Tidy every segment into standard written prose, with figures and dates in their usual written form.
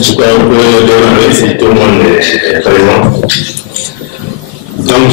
Je crois qu'on peut démarrer si tout le monde est présent. Donc,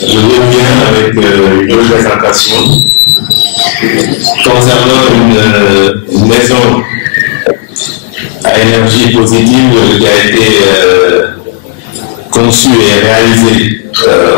je reviens avec une autre présentation concernant une maison à énergie positive qui a été conçue et réalisée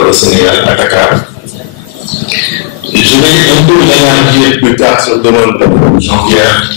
au Sénégal, à Dakar. Je vais un peu l'élargir plus tard sur le domaine de Jean-Pierre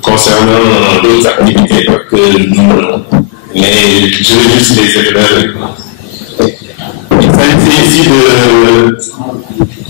concernant d'autres activités que nous menons, mais je vais juste les éclairer. Il s'agit ici de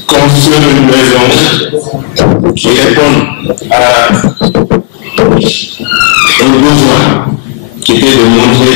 construire une maison qui répond à un besoin qui était de montrer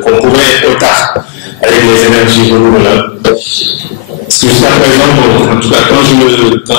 qu'on pouvait être autarque avec les énergies renouvelables. Parce que jusqu'à présent, en tout cas, quand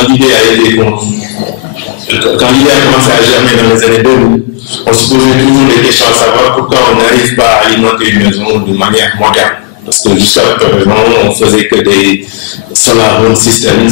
l'idée a commencé à germer dans les années 2000, on se posait toujours des questions à savoir pourquoi on n'arrive pas à alimenter une maison de manière moderne. Parce que jusqu'à présent, on faisait que des solar home systems,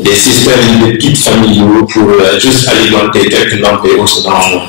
des systèmes de kits familiaux pour juste alimenter quelques lampes et autres dans le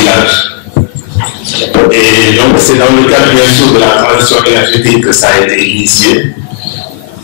village. Et donc, c'est dans le cadre, bien sûr, de la transition énergétique que ça a été initié.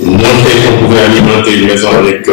Montrer qu'on pouvait alimenter une maison avec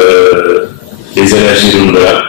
des énergies renouvelables.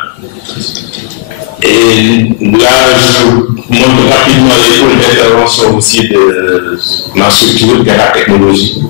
Et là, je montre rapidement les pôles d'intervention aussi de ma structure, qui est la technologie.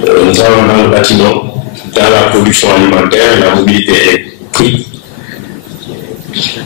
Nous travaillons dans le bâtiment, dans la production alimentaire, la mobilité électrique,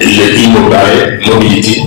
le e-mobile, mobility,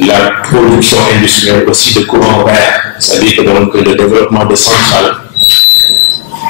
la production industrielle aussi de courant vert, c'est-à-dire que donc le développement de centrales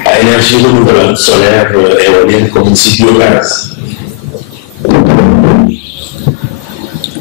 à énergie renouvelable, solaire, éolienne, comme ici biogaz.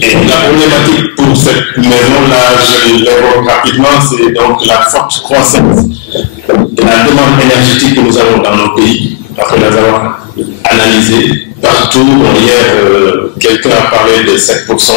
Et la problématique pour cette maison-là, je l'évoque rapidement, c'est donc la forte croissance de la demande énergétique que nous avons dans nos pays, après les avoir analysés partout. Hier, quelqu'un a parlé de 7%.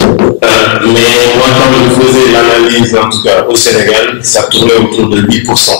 Mais moi, quand je faisais l'analyse, en tout cas au Sénégal, ça tournait autour de 8%.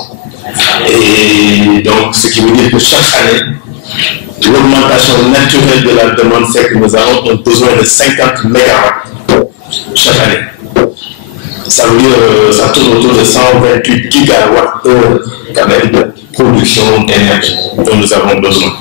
Et donc, ce qui veut dire que chaque année, l'augmentation naturelle de la demande fait que nous avons un besoin de 50 MW chaque année. Ça veut dire que ça tourne autour de 128 gigawattheures quand même de production d'énergie dont nous avons besoin.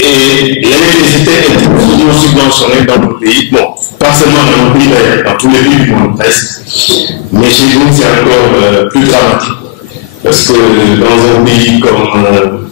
Et l'électricité est toujours subventionnée dans nos pays, bon, pas seulement dans nos pays, mais dans tous les pays du monde presque. Mais chez nous, c'est encore plus dramatique. Parce que dans un pays comme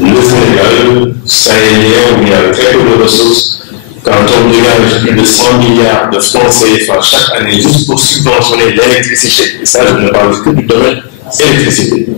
le Sénégal, sahélien, où il y a très peu de ressources, quand on dégage plus de 100 milliards de francs CFA chaque année juste pour subventionner l'électricité, et ça, je ne parle que du domaine électricité.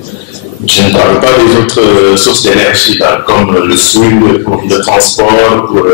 Je ne parle pas des autres sources d'énergie, comme le swing pour le transport, pour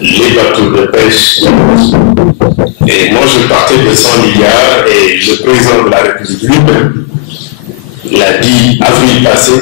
les bateaux de pêche. Et moi, je partais de 100 milliards et le président de la République lui-même l'a dit avril passé.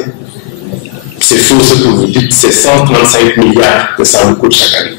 C'est faux ce que vous dites, c'est 135 milliards que ça vous coûte chaque année.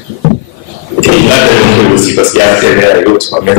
Et il a démontré aussi, parce qu'il y a TVA et autres, mais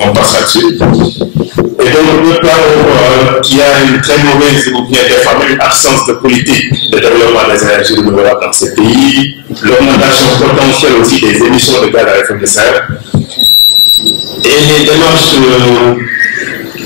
on passe là-dessus. Et donc, on peut voir qu'il y a une très mauvaise, ou bien des fois une absence de politique de développement des énergies renouvelables dans ces pays, l'augmentation potentielle aussi des émissions de gaz à effet de serre, et les démarches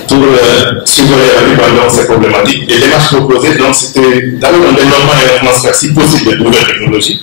pour surveiller rapidement ces problématiques. Les démarches proposées, donc, c'était d'abord un développement et un transfert, si possible, de nouvelles technologies.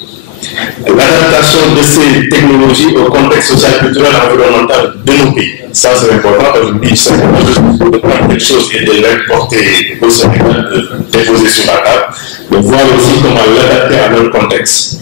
L'adaptation de ces technologies au contexte social, culturel et environnemental de nos pays. Ça, c'est important, parce que je dis simplement de prendre quelque chose et de l'importer au Sénégal, de déposer sur la table, de voir aussi comment l'adapter à notre contexte.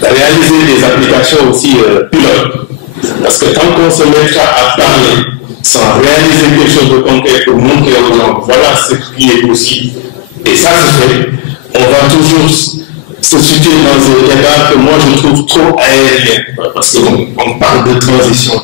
Réaliser des applications aussi pilotes, parce que tant qu'on se mettra à parler sans réaliser quelque chose de concret pour montrer aux gens, voilà ce qui est possible, et ça se fait, on va toujours se situer dans un débat que moi je trouve trop aérien, parce qu'on parle de transition,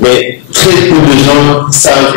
mais très peu de gens savent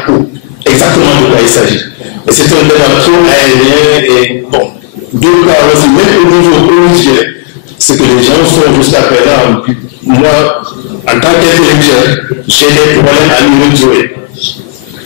exactement de quoi il s'agit. Et c'est un débat trop aérien et bon, d'autre part aussi, même au niveau religieux, ce que les gens font jusqu'à présent, moi, en tant qu'intellectuel, j'ai des problèmes à lui rejouer.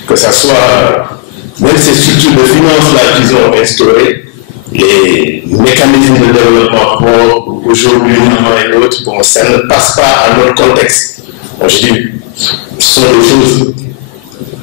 Que ce soit même ces structures de finance là qu'ils ont instaurées, les mécanismes de développement propre, aujourd'hui, et autres, bon, ça ne passe pas à notre contexte. Bon, je dis, ce sont des choses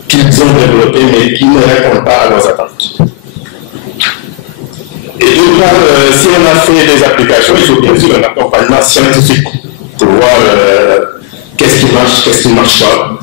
qu'ils ont développées, mais qui ne répondent pas à nos attentes. Et d'autre part, si on a fait des applications, il faut bien sûr un accompagnement scientifique pour voir qu'est-ce qui marche pas.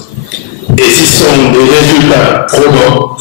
Et si ce sont des résultats probants,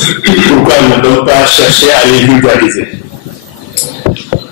pourquoi ne donc pas chercher à les vulgariser?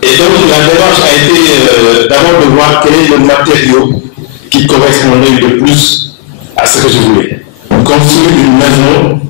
Et donc la démarche a été d'abord de voir quel est le matériau qui correspondait le plus à ce que je voulais. Construire une maison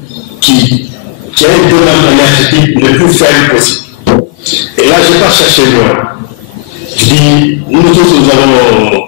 qui a une demande énergétique le plus faible possible. Et là, je n'ai pas cherché loin. Je dis, nous tous, nous avons,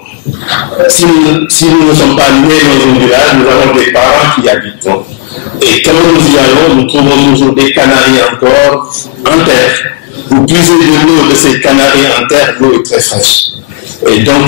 si nous ne sommes pas nés dans un village, nous avons des parents qui y habitent. Et quand nous y allons, nous trouvons toujours des canaries encore en terre. Vous puisez de l'eau de ces canaries en terre, l'eau est très fraîche. Et donc,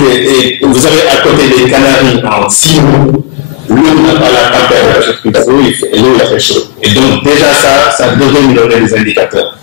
vous avez à côté des canaries en sirop, l'eau n'a pas la température qu'il faut et l'eau est chaude. Et donc, déjà ça devrait nous donner des indicateurs.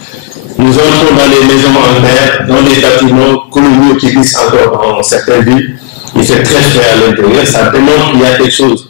Nous entrons dans les maisons en terre, dans les bâtiments coloniaux qui existent encore dans certaines villes. Il fait très frais à l'intérieur. Ça démontre qu'il y a quelque chose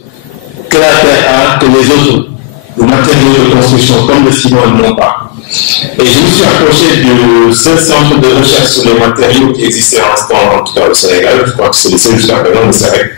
que la terre a, que les autres matériaux de construction, comme le ciment, n'ont pas. Et je me suis approché du seul centre de recherche sur les matériaux qui existait en ce temps, en tout cas au Sénégal. Je crois que c'est le seul jusqu'à présent au Sénégal.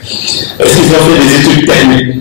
Est-ce qu'ils ont fait des études techniques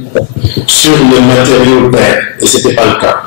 sur les matériaux terre? Et ce n'était pas le cas.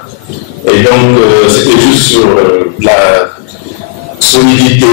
Et donc, c'était juste sur la solidité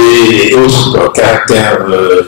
et autres caractères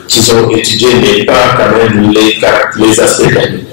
qu'ils ont étudiés, mais pas quand même les aspects techniques.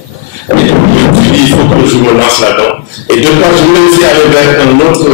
Et donc, il faut que je me lance là-dedans. Et de part, je voulais aussi aller vers un autre,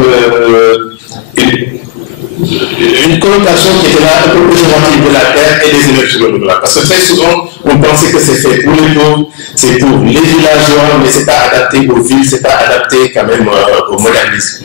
une connotation qui était là un peu péjorative de la terre et des énergies renouvelables. Parce que très souvent, on pensait que c'est fait pour les pauvres, c'est pour les villageois, mais c'est pas adapté aux villes, c'est pas adapté quand même au modernisme.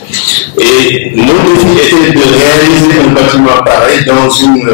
Et mon défi était de réaliser un bâtiment pareil dans une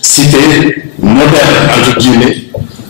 cité moderne, entre guillemets,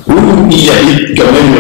où il y a quand même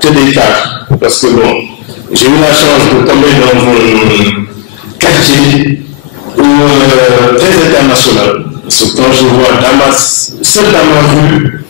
que des cadres. Parce que bon, j'ai eu la chance de tomber dans un quartier très international. Parce que quand je vois seul dans ma rue,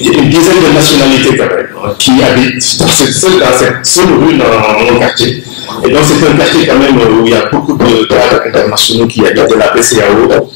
il y a une dizaine de nationalités quand même qui habitent dans cette seule rue dans mon quartier. Et donc c'est un quartier quand même où il y a beaucoup de cadres internationaux qui habitent, de la PCAO,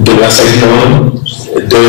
de la CEDEAO, de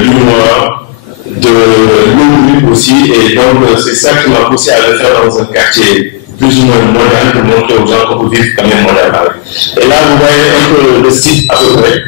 l'UMOA, de l'ONU aussi. Et donc c'est ça qui m'a poussé à le faire dans un quartier plus ou moins moderne pour montrer aux gens qu'on peut vivre quand même moderne. Et là, vous voyez un peu le site à peu près.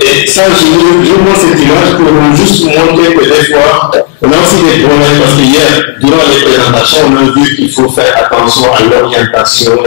Et ça, je montre cette image pour juste montrer que des fois, on a aussi des problèmes parce qu'hier, durant les présentations, on a vu qu'il faut faire attention à l'orientation,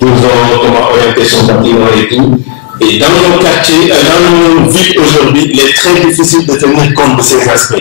comment orienter son bâtiment et tout. Et dans nos quartiers, dans nos villes aujourd'hui, il est très difficile de tenir compte de ces aspects.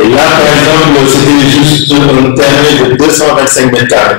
Et là, par exemple, c'était juste un terrain de 225 mètres carrés.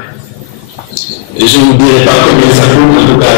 Et je ne vous dirai pas combien ça coûte, en tout cas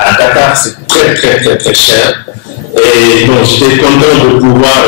à Dakar, c'est très cher. Et donc j'étais content de pouvoir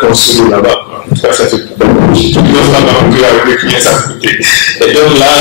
construire là-bas. En tout cas, ça fait je ne peux pas conclure avec combien ça coûtait. Et donc là,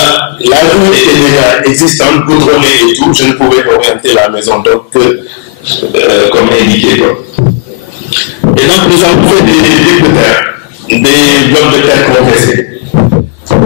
la rue était déjà existante, goudronnée et tout. Je ne pouvais orienter la maison donc comme indiqué. Et donc nous avons fait des blocs de terre, des blocs de terre compressés.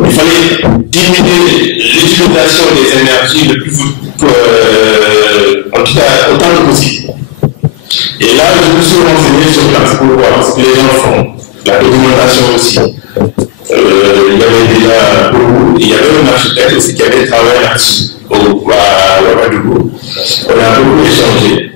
Il fallait diminuer l'utilisation des énergies le plus, en tout cas, autant que possible. Et là, je me suis renseigné sur place pour voir ce que les gens font, la documentation aussi. Il y avait déjà beaucoup, il y avait un architecte aussi qui avait travaillé là-dessus, à Ouagadougou. On a beaucoup échangé.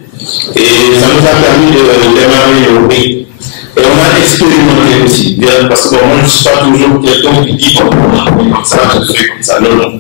Et ça nous a permis de démarrer au pays. Et on a expérimenté aussi, bien, parce que moi je ne suis pas toujours quelqu'un qui dit bon, comme ça, je fais comme ça. Non.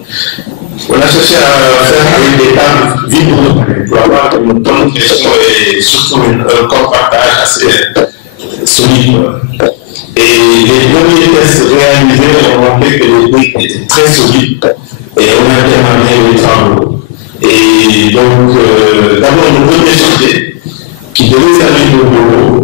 On a cherché à faire avec des tables vides pour avoir une bonne question et surtout un compactage assez solide. Et les premiers tests réalisés ont montré que les briques étaient très solides et on a démarré les travaux. Et donc, d'abord, le premier chantier qui devait servir au bureau.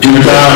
Plus tard,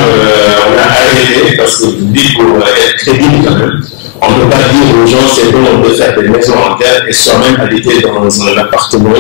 on a arrêté parce que dit pour être crédible quand même, on ne peut pas dire aux gens c'est bon, on peut faire des maisons en terre et soi-même habiter dans un appartement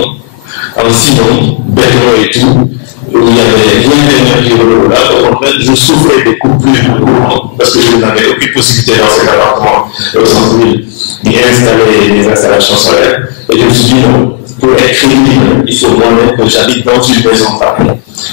en ciment, béton et tout, où il n'y avait rien d'énergie renouvelable. En fait, je souffrais des coupures de courant parce que je n'avais aucune possibilité dans cet appartement au centre-ville d'y installer des installations solaires. Et je me suis dit non, pour être crédible, il faut moi-même que j'habite dans une maison pareille.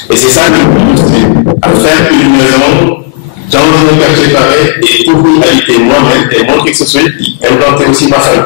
Et c'est ça que je me suis à faire une maison dans un quartier pareil et pour y habiter moi-même et montrer que ce soit implanter aussi ma famille.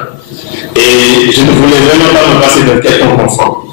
Et je ne voulais vraiment pas me passer de quelqu'un confort.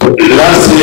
Là, c'est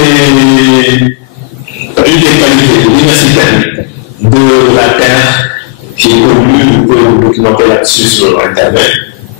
une des qualités universitaires de la Terre qui est connue, vous pouvez vous documenter là-dessus sur Internet.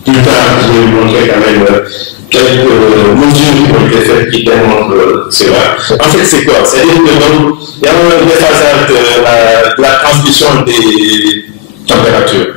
Plus tard, je vais vous montrer quand même quelques mesures qui ont été faites qui démontrent cela. En fait, c'est quoi? C'est-à-dire qu'il y a un déphasage de la transmission des températures.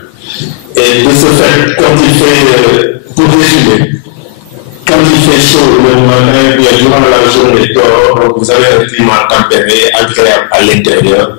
Et de ce fait, quand il fait, pour résumer, quand il fait chaud le matin, bien durant la journée dehors, vous avez un climat tempéré, agréable à l'intérieur.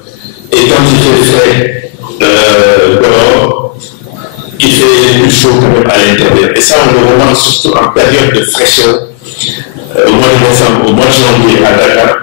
Et quand il fait frais dehors, il fait plus chaud quand même à l'intérieur. Et ça, on le remarque surtout en période de fraîcheur, au mois de décembre, au mois de janvier à Dakar.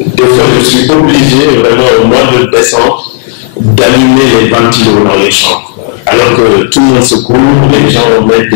Des fois, je suis obligé, vraiment au mois de décembre, d'allumer les ventilos dans les chambres. Alors que tout le monde se couvre, les gens mettent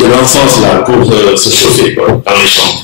de l'encens là pour se chauffer quoi, dans les chambres.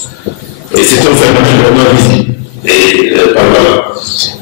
Et c'est un phénomène vraiment visible. Et voilà.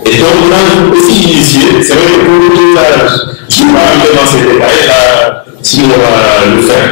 Et donc là, aussi initié, c'est vrai que pour le tournage, je ne vais pas aller dans ces détails là, si on va le faire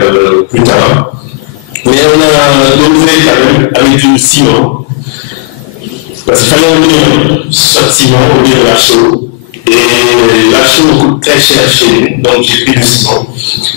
plus tard. Mais on a donné quand même avec du ciment. Parce qu'il fallait un minimum de ciment au lieu de la chaux. Et la chaux coûte très cher chez nous, donc j'ai pris du ciment.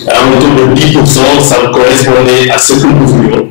À un taux de 10%, ça me correspondait à ce que nous voulions.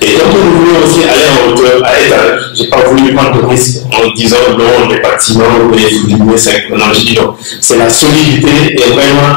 Et comme nous voulions aussi aller en hauteur, à étage, je n'ai pas voulu prendre de risque en disant non, on n'est pas de ciment, on est diminuer 5. Non, j'ai dit non. C'est la solidité et vraiment,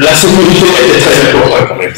la sécurité était très importante quand même.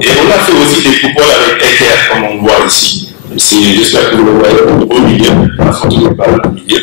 Et on a fait aussi des coupoles avec équerre, comme on voit ici. J'espère que vous le voyez au milieu, la photo de parle au milieu.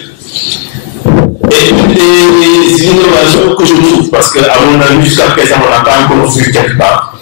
Et des innovations que je trouve, parce qu'à mon avis, jusqu'à présent, on n'a pas encore vu quelque part.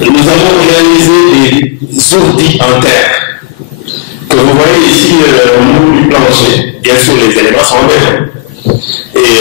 Nous avons réalisé des ourdis en terre. Que vous voyez ici, le mur du plancher. Bien sûr, les éléments sont en béton. Et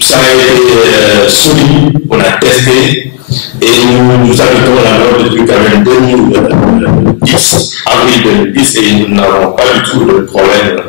ça a été solide, on a testé. Et nous habitons là-bas depuis quand même 2010, avril 2010, et nous n'avons pas du tout de problème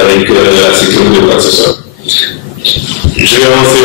avec la sécurité de la société. Je vais avancer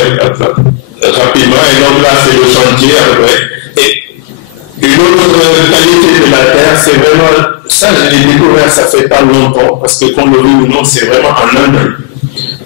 rapidement, et donc là c'est le chantier à peu près. Et une autre qualité de la terre, c'est vraiment, ça je l'ai découvert, ça fait pas longtemps, parce que qu'on le veut ou non, c'est vraiment en Inde,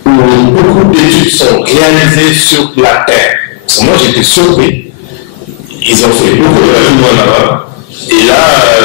où beaucoup d'études sont réalisées sur la terre. Parce que moi j'étais surpris. Ils ont fait beaucoup de rajoutements là-bas. Et là,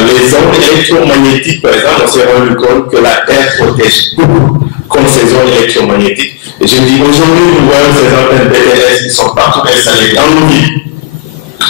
les ondes électromagnétiques, par exemple, on s'est rendu compte que la Terre protège beaucoup contre ces ondes électromagnétiques. Et je me dis, aujourd'hui, nous voyons ces antennes BTS qui sont partout installées dans nos villes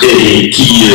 et qui,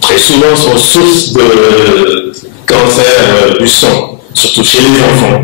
très souvent, sont source de cancer du sang, surtout chez les enfants.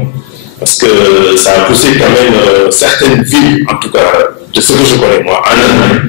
Parce que ça a poussé quand même certaines villes, en tout cas, de ce que je connais moi, en Allemagne.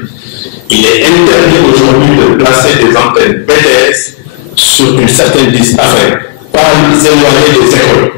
Il est interdit aujourd'hui de placer des antennes BTS sur une certaine distance, enfin, pas les éloigner des écoles.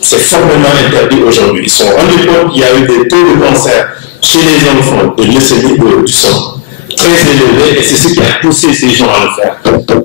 C'est formellement interdit aujourd'hui. Ils se sont rendus compte qu'il y a eu des taux de cancer chez les enfants de leucémie du sang très élevés, et c'est ce qui a poussé ces gens à le faire.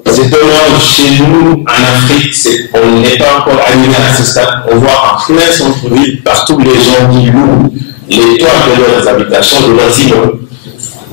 C'est dommage, chez nous, en Afrique, on n'est pas encore arrivé à ce stade. On voit en plein centre-ville, partout les gens qui louent les toits de leurs habitations, de leurs immeubles,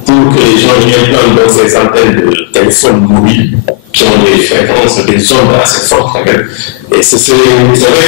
pour que les gens viennent dans ces antennes de téléphone mobile qui ont des fréquences, des ondes assez fortes quand même. Et c'est vrai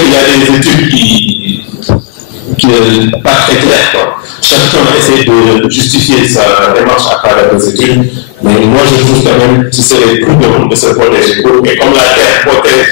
qu'il y a des études qui ne sont pas très claires, quoi. Chacun essaie de justifier sa démarche à travers des études, mais moi je trouve quand même que c'est prudent de se protéger. Et comme la Terre protège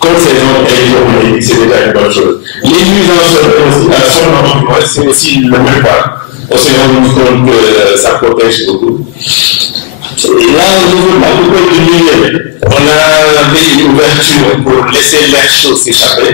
contre ces ondes électromagnétiques, c'est déjà une bonne chose. Les nuisances aussi, à son environnement, c'est aussi le même cas. On s'est rendu compte que ça protège beaucoup. Et là, au niveau de la coupole du milieu, on a fait une ouverture pour laisser l'air chaud s'échapper,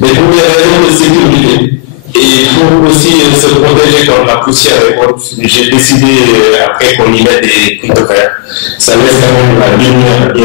mais pour des raisons de sécurité. Et pour aussi se protéger contre la poussière et autres, j'ai décidé après qu'on y mette des coups de verre. Ça laisse quand même la lumière bien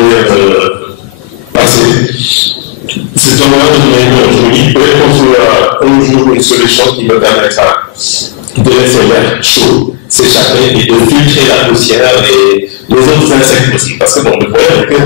passer. C'est un moment où je me dis, peut-être qu'on trouvera un jour une solution qui me permettra de laisser l'air chaud s'échapper et de filtrer la poussière et les autres insectes aussi. Parce que bon, le problème est que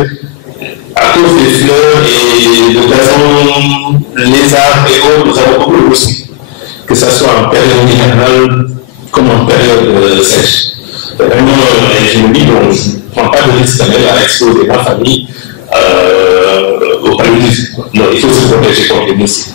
à cause des fleurs et de gazon, les arbres et autres, nous avons beaucoup de moustiques. Que ce soit en période hivernale comme en période sèche. Vraiment, je me dis, bon, je ne prends pas de risque quand même à exposer ma famille au paludisme. Non, il faut se protéger contre les moustiques.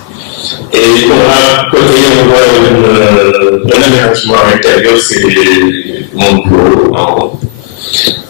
Et pour la côté, on voit un aménagement intérieur, c'est mon bureau en haut.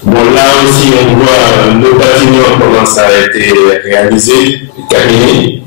Bon, là aussi, on voit le bâtiment commence à être réalisé, terminé.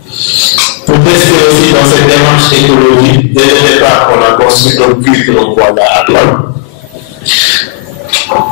Pour tester aussi dans cette démarche écologique, dès le départ, on a construit un puits que l'on voit là à droite.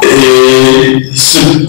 Et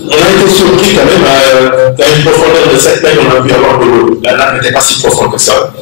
on a été surpris quand même à une profondeur de 7 mètres, on a pu avoir de l'eau. La nappe n'était pas si profonde que ça.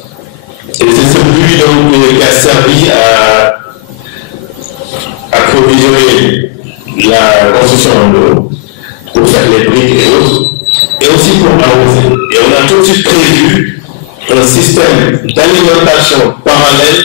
Et c'est ce puits donc, qui a servi à approvisionner la construction en eau pour faire les briques et autres, et aussi pour arroser. Et on a tout de suite prévu un système d'alimentation parallèle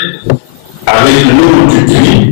avec l'eau du puits.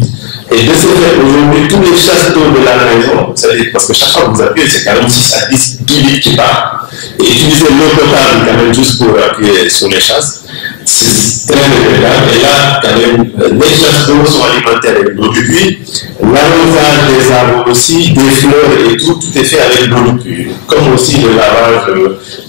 Et de ce fait, aujourd'hui, tous les chasses d'eau de la maison, c'est-à-dire parce que chaque fois que vous appuyez, c'est quand même 6 à 10 litres qui partent. Et utiliser l'eau potable quand même juste pour appuyer sur les chasses, c'est très regrettable. Et là, quand même, les chasses d'eau sont alimentées avec l'eau du puits. L'arrosage des arbres aussi, des fleurs et tout, tout est fait avec l'eau du puits. Comme aussi le lavage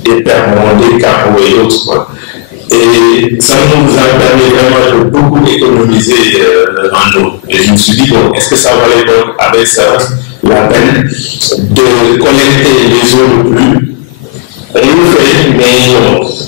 des permons, des carreaux et autres, quoi. Et ça nous a permis vraiment de beaucoup économiser en eau. Et je me suis dit, bon, est-ce que ça valait donc avec ça la peine de collecter les eaux de pluie? On le fait, mais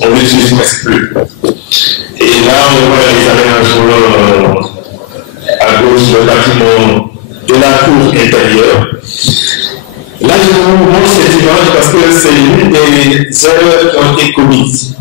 on l'utilise presque plus. Et là, on voit les aménagements à gauche du bâtiment de la cour intérieure. Là, je vous montre cette image parce que c'est l'une des erreurs qui ont été commises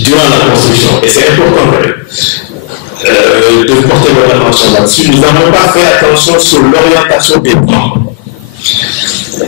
durant la construction. Et c'est important quand même de porter votre attention là-dessus. Nous n'avons pas fait attention sur l'orientation des plans.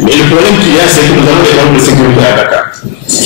Mais le problème qu'il y a, c'est que nous avons des normes de sécurité à Dakar.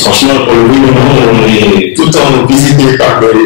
Franchement, pour le moment, on est tout le temps visité par des gens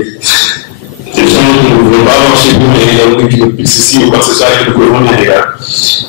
qui ne veulent pas avoir chez nous, mais qui ne plus ceci ou quoi que ce soit, et que nous pouvons les dégâts.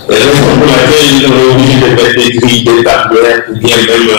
Et raison pour laquelle on est obligé de mettre des grilles, des tablettes, ou bien même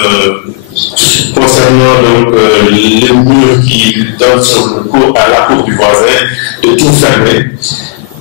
concernant donc, les murs qui donnent sur le cours, à la cour du voisin, de tout fermer.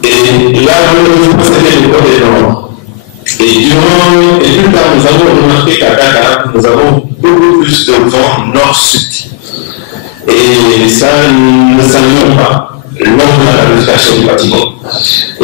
Et là, c'était le côté nord. Et plus tard, nous avons remarqué qu'à Dakar, nous avons beaucoup plus de vent nord-sud. Et ça, nous ne savions pas lors de la réalisation du bâtiment.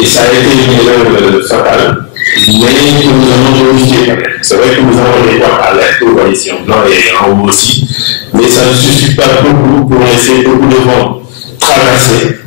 Et ça a été une erreur fatale, mais que nous avons modifié quand même. C'est vrai que nous avons les voies à l'est, vous voyez ici en blanc et en haut aussi, mais ça ne suffit pas beaucoup pour laisser beaucoup de vent traverser.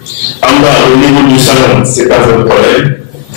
En bas, au niveau du salon, ce n'est pas un problème.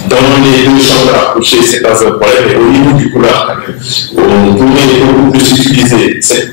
Dans les deux chambres à coucher, ce n'est pas un problème, mais au niveau du couloir, quand même, on pourrait beaucoup plus utiliser cette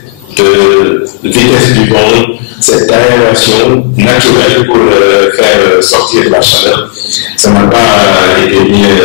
vitesse du vent, cette aération naturelle pour faire sortir de la chaleur. Ça n'a pas été bien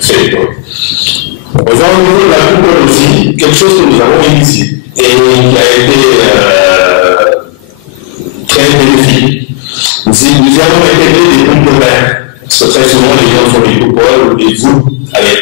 fait. Au niveau de la coupole aussi, quelque chose que nous avons initié et qui a été très bénéfique. Nous avons intégré des pompes de verre. Parce que très souvent, les gens font des coupoles ou des voûtes avec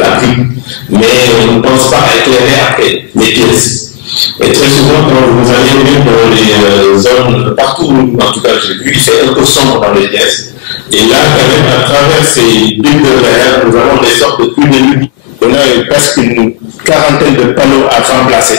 la brique, mais on ne pense pas à éclairer après les pièces. Et très souvent, quand vous allez même dans les zones, partout, en tout cas, j'ai vu, il fait un peu sombre dans les pièces. Et là, quand même, à travers ces bulles de verre, nous avons des sortes de puits de lumière. On a presque une quarantaine de panneaux à remplacer.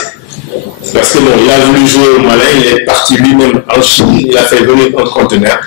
Parce que bon, il a voulu jouer au malin, il est parti lui-même en Chine, il a fait venir un conteneur.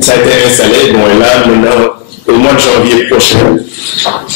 Ça a été installé, bon, et là, maintenant, au mois de janvier prochain,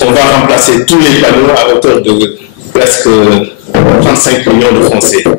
on va remplacer tous les panneaux à hauteur de presque 35 millions de francs CFA.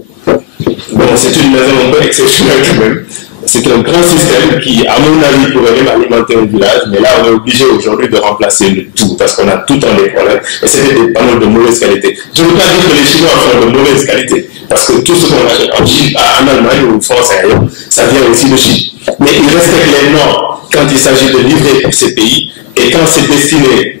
Bon, c'est une maison un peu exceptionnelle quand même. C'est un grand système qui, à mon avis, pourrait même alimenter un village, mais là, on est obligé aujourd'hui de remplacer le tout, parce qu'on a tout un des problèmes, et c'était des panneaux de mauvaise qualité. Je ne veux pas dire que les Chinois font de mauvaise qualité, Parce que tout ce qu'on achète en Chine, en Allemagne ou en France et ailleurs, ça vient aussi de Chine. Mais ils respectent les normes quand il s'agit de livrer pour ces pays, et quand c'est destiné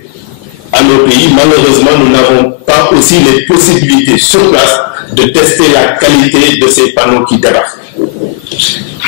à nos pays, malheureusement, nous n'avons pas aussi les possibilités sur place de tester la qualité de ces panneaux qui débarquent.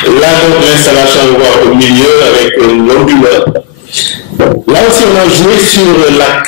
Là, donc, l'installation, on voit au milieu avec l'onduleur. Là aussi, on a joué sur la,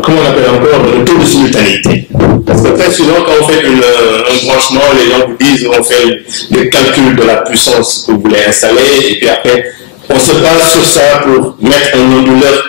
comment on appelle encore, le taux de simultanéité. Parce que très souvent, quand on fait un branchement, les gens vous disent, on fait le calcul de la puissance que vous voulez installer, et puis après, on se base sur ça pour mettre un onduleur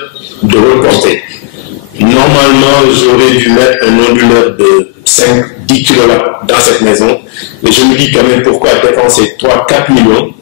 de reporter. Normalement, j'aurais dû mettre un onduleur de 5-10 kW dans cette maison, mais je me dis quand même pourquoi dépenser 3-4 millions,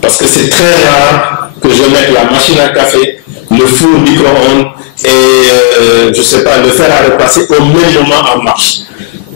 parce que c'est très rare que je mette la machine à café, le four micro-ondes et je ne sais pas, le fer à repasser au même moment en marche.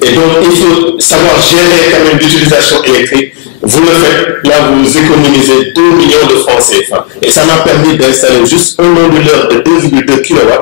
Et donc, il faut savoir gérer quand même l'utilisation électrique. Vous le faites, là vous économisez 2 millions de francs CFA. Et ça m'a permis d'installer juste un onduleur de 2,2 kW.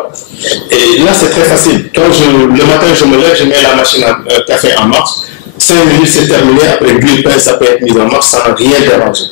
Et là c'est très facile. Quand le matin je me lève, je mets la machine à café en marche. 5 minutes c'est terminé, après grille-pain ça peut être mis en marche sans rien déranger.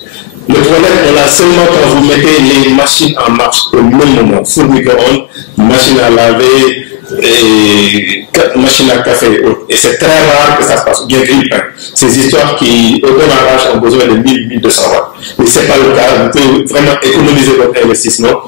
Le problème on l'a seulement quand vous mettez les machines en marche au même moment. Four micro-ondes, machine à laver, et machine à café. Et c'est très rare que ça se passe, ou bien grille-pain. Ces histoires qui, au démarrage, ont besoin de 1000-1200 watts. Mais ce n'est pas le cas. Vous pouvez vraiment économiser votre investissement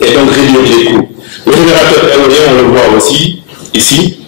et donc réduire les coûts. Le générateur éolien, on le voit aussi, ici.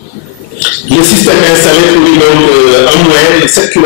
Le système installé produit donc en moyenne 7 kWh.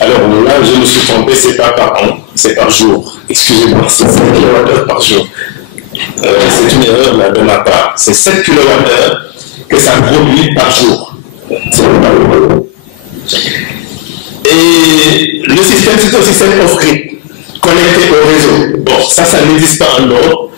Alors là, je me suis trompé, ce n'est pas par an, c'est par jour. Excusez-moi, c'est 7 kWh par jour. C'est une erreur là, de ma part. C'est 7 kWh que ça produit par jour. Et le système, c'est un système off-grid, connecté au réseau. Bon, ça n'existe pas en Europe.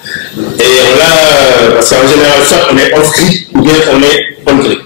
Et on l'a, parce qu'en général, soit on est off-grid ou bien on est on-grid.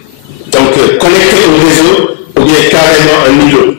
Donc, connecté au réseau ou bien carrément un milieu.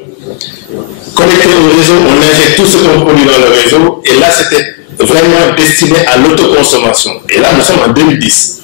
Connecté au réseau, on injecte tout ce qu'on produit dans le réseau. Et là, c'était vraiment destiné à l'autoconsommation. Et là, nous sommes en 2010.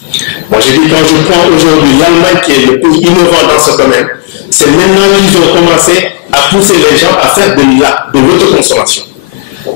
Moi, j'ai dit, quand je prends aujourd'hui l'Allemagne qui est le pays innovant dans ce domaine, c'est maintenant qu'ils ont commencé à pousser les gens à faire de l'autoconsommation.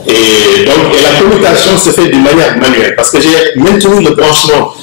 Et donc, la commutation se fait d'une manière manuelle, parce que j'ai maintenu le branchement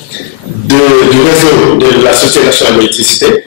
du réseau de la Société nationale d'électricité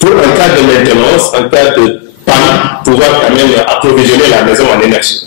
pour un cas de maintenance, un cas de panne, pouvoir quand même approvisionner la maison en énergie.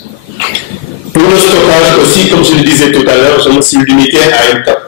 Pour le stockage aussi, comme je le disais tout à l'heure, je me suis limité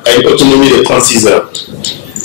à une autonomie de 36 heures.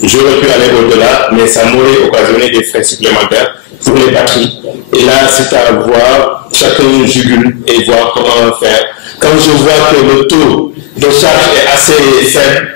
J'aurais pu aller au-delà, mais ça m'aurait occasionné des frais supplémentaires pour les batteries. Et là, c'est à voir, chacun jugule et voir comment faire. Quand je vois que le taux de charge est assez faible,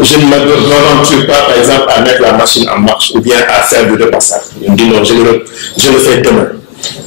je ne m'aventure pas, par exemple, à mettre la machine en marche ou bien à faire de repassage. Je me dis non, je le fais demain.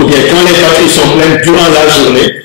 Ou bien quand les batteries sont pleines durant la journée,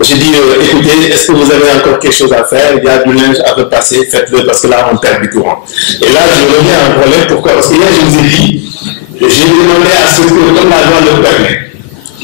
j'ai dit, écoutez, est-ce que vous avez encore quelque chose à faire? Il y a du linge à repasser, faites-le parce que là, on perd du courant. Et là, je reviens à un problème. Pourquoi? Parce que là, je vous ai dit, j'ai demandé à ce que, comme la loi le permet,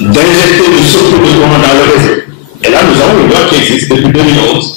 d'injecter du surplus de courant dans le réseau. Et là, nous avons une loi qui existe depuis 2011.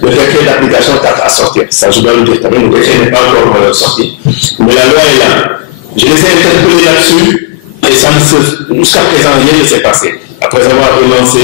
Le décret d'application tarde à sortir. Ça, je dois le dire. Le décret n'est pas encore sorti. Mais la loi est là. Je les ai interpellés là-dessus et jusqu'à présent, rien ne s'est passé. Après avoir relancé,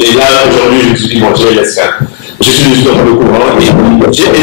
et là, aujourd'hui, je me suis dit, bon, je laisse faire. Je suis juste dans le courant et je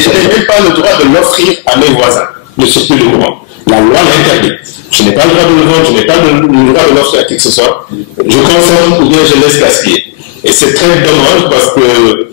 n'ai même pas le droit de l'offrir à mes voisins, le surplus de courant. La loi l'interdit. Je n'ai pas le droit de le vendre, je n'ai pas le droit de l'offrir à qui que ce soit. Je consomme ou bien je laisse gaspiller. Et c'est très dommage parce que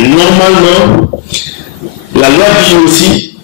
normalement, la loi dit aussi,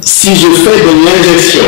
si je fais de l'injection,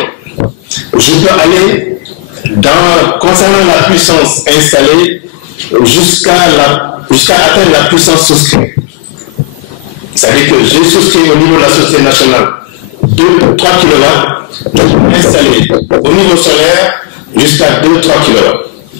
je peux aller concernant la puissance installée jusqu'à atteindre la puissance souscrite. C'est-à-dire que j'ai souscrit au niveau de la Société nationale 2-3 kW, je peux installer au niveau solaire jusqu'à 2-3 kW.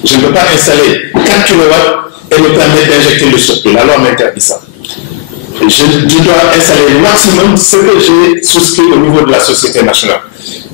Je ne peux pas installer 4 kW et me permettre d'injecter le surplus. La loi m'interdit ça. Je dois installer le maximum ce que j'ai souscrit au niveau de la Société nationale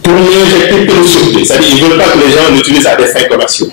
pour n'injecter que le surplus. C'est-à-dire qu'ils ne veulent pas que les gens l'utilisent à des fins commerciales.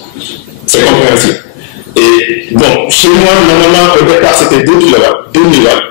C'est compréhensible. Et bon, chez moi, normalement, au départ, c'était 2 kW, 2000 watts.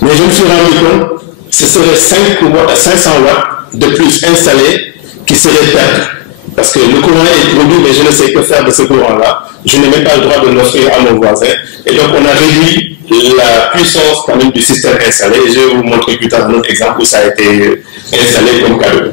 Mais je me suis rendu compte que ce serait 500 watts de plus installés qui serait perdre. Parce que le courant est produit, mais je ne sais que faire de ce courant-là. Je n'ai même pas le droit de l'offrir à mon voisin. Et donc, on a réduit la puissance quand même du système installé. Je vais vous montrer plus tard un autre exemple où ça a été installé comme cadeau.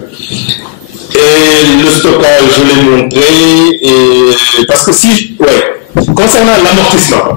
Et le stockage, je l'ai montré. Et parce que si, concernant l'amortissement,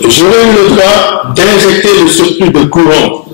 j'aurais eu le droit d'injecter le surplus de courant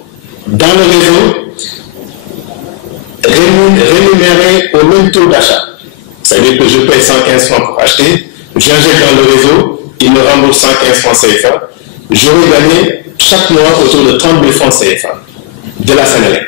dans le réseau, rémunéré au même taux d'achat. C'est-à-dire que je paye 115 francs pour acheter, j'injecte dans le réseau, il me rembourse 115 francs CFA, j'aurais gagné chaque mois autour de 30 000 francs CFA de la Sénélec.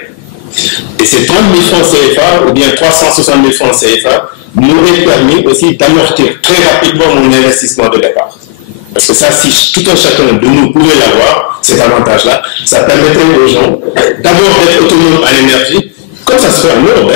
Et ces 30 000 francs CFA, ou bien 360 000 francs CFA, m'auraient permis aussi d'amortir très rapidement mon investissement de départ. Parce que ça, si tout un chacun de nous pouvait l'avoir, cet avantage-là, ça permettrait aux gens d'abord d'être autonomes à l'énergie, comme ça se fait en Europe.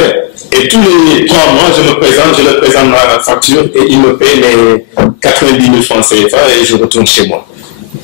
Et tous les 3 mois, je leur présente ma facture et ils me payent les 90 000 francs CFA et je retourne chez moi.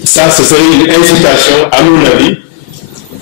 Ça, ce serait une incitation, à mon avis,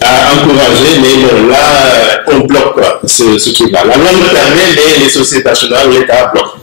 à encourager, mais bon, là, on bloque quoi, ce truc-là. La loi le permet, mais les sociétés nationales, l'État bloque.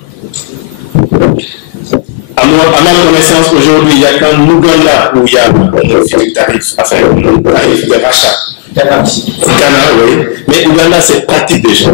À ma connaissance, aujourd'hui, il n'y a qu'en Ouganda où il y a un tarif, enfin, un tarif de rachat. Ghana, oui. Mais Ouganda, c'est pratique déjà,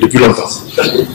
depuis longtemps.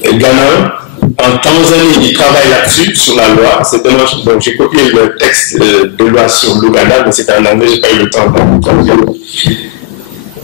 Et Ghana, en Tanzanie, ils travaillent là-dessus, sur la loi. C'est dommage. Donc, j'ai copié le texte de loi sur l'Ouganda, mais c'était en anglais, je n'ai pas eu le temps de traduire.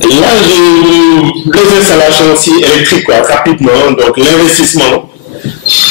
Là, les installations aussi électriques, quoi, rapidement. Donc, l'investissement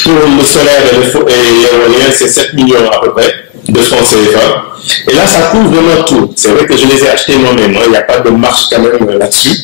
pour le solaire et l'éolien, c'est 7 millions à peu près de francs CFA. Et là, ça couvre vraiment tout. C'est vrai que je les ai achetés moi-même. Il n'y a pas de marge quand même là-dessus.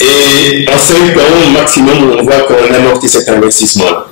Et en 5 ans maximum, on voit qu'on amortit cet investissement-là.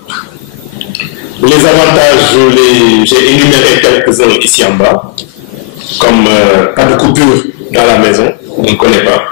Les avantages, j'ai énuméré quelques-uns ici en bas, comme pas de coupure dans la maison, on ne connaît pas,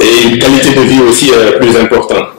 et une qualité de vie aussi plus importante.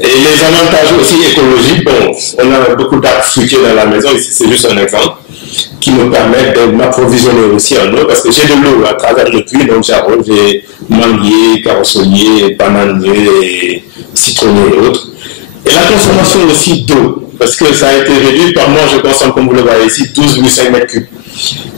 Et les avantages aussi écologiques, bon, on a beaucoup d'arbres fruitiers dans la maison, ici c'est juste un exemple, qui me permettent de m'approvisionner aussi en eau, parce que j'ai de l'eau à travers le puits, donc j'arrose, j'ai manguier, carosselier, bananier, citronnier et autres. Et la consommation aussi d'eau, parce que ça a été réduit, par mois je consomme, comme vous le voyez ici, 12,5 mètres cubes,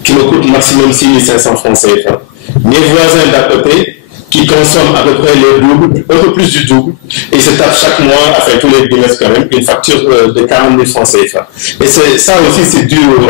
qui me coûte maximum 6 500 francs CFA. Mes voisins d'à côté, qui consomment à peu près le double, un peu plus du double, et ils se tapent chaque mois, enfin tous les trimestres quand même, une facture de 40 000 francs CFA. Et ça aussi, c'est dû au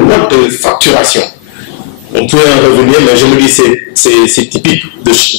mode de facturation. On peut en revenir, mais je me dis c'est typique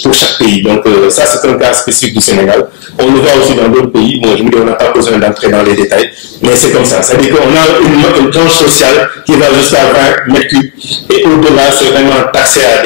pour chaque pays. Donc ça, c'est un cas spécifique du Sénégal. On le voit aussi dans d'autres pays. Bon, je me dis, on n'a pas besoin d'entrer dans les détails, mais c'est comme ça. C'est-à-dire qu'on a une tranche sociale qui va jusqu'à 20 mètres cubes, et au-delà, c'est vraiment taxé à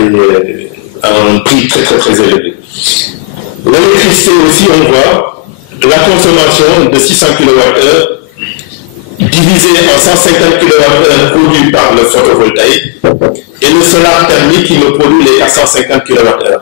un prix très très très élevé. L'électricité aussi, on voit la consommation de 600 kWh divisé en 150 kWh produits par le photovoltaïque et le solar thermique qui me produit les 450 kWh.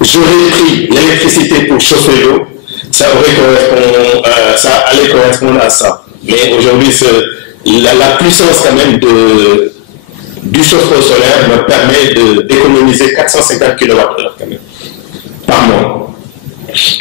J'aurais pris l'électricité pour chauffer l'eau, ça allait correspondre à ça. Mais aujourd'hui, la puissance quand même du chauffe-eau solaire me permet d'économiser 450 kWh quand même, par mois.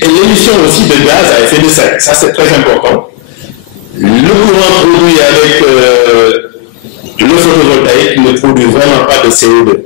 Et l'émission aussi de gaz à effet de serre, ça c'est très important. Le courant produit avec le photovoltaïque ne produit vraiment pas de CO2.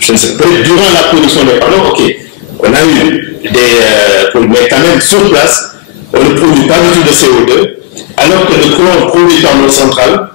Je ne sais pas, durant la production des panneaux, ok, on a eu des... mais quand même sur place, on ne produit pas du tout de CO2, alors que le courant produit par nos centrales,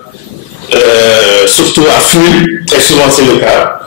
surtout à flux, très souvent c'est le cas.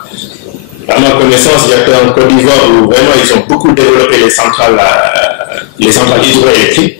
À ma connaissance, il y a qu'en Côte d'Ivoire où vraiment ils ont beaucoup développé les centrales hydroélectriques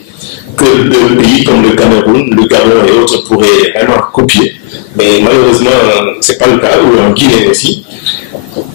que de pays comme le Cameroun, le Gabon et autres pourraient vraiment copier. Mais malheureusement, ce n'est pas le cas, ou en Guinée aussi.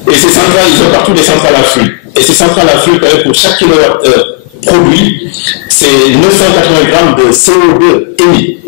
Et ces centrales, ils ont partout des centrales à flux. Et ces centrales à flux, pour chaque kilowattheure produit, c'est 980 grammes de CO2 émis.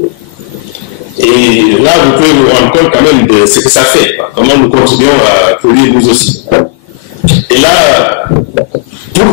Et là, vous pouvez vous rendre compte quand même de ce que ça fait, quoi. Comment nous continuons à produire nous aussi. Et là, comme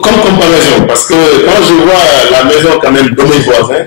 comparaison, parce que quand je vois la maison quand même de mes voisins,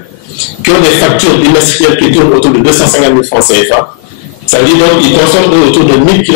qui ont des factures bimestrielles qui tournent autour de 250 000 francs CFA, ça veut dire donc qu'ils consomment autour de 1000 kWh,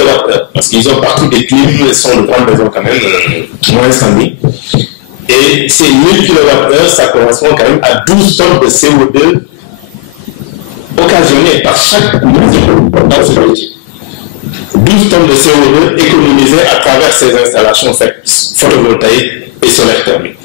parce qu'ils ont partout des clims, ils sont de grandes maisons quand même, moins 100 000. Et ces 1000 kWh, ça correspond quand même à 12 tonnes de CO2 occasionnées par chaque maison dans ce métier. 12 tonnes de CO2 économisées à travers ces installations photovoltaïques et solaires thermiques.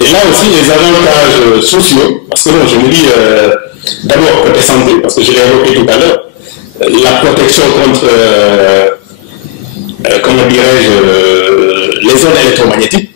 Et là aussi, les avantages sociaux, parce que je me dis d'abord côté santé, parce que je l'ai évoqué tout à l'heure, la protection contre, comment dirais-je, les ondes électromagnétiques,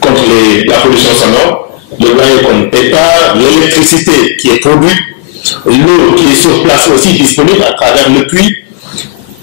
contre la pollution sonore, le loyer qu'on ne paie pas, l'électricité qui est produite, l'eau qui est sur place aussi disponible à travers le puits,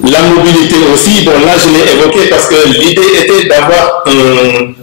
la mobilité aussi. Bon, là, je l'ai évoqué parce que l'idée était d'avoir une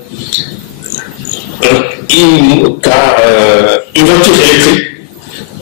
voiture électrique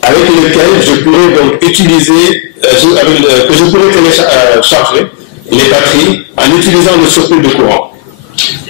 avec laquelle je pourrais donc utiliser, que je pourrais télécharger les batteries en utilisant le surplus de courant.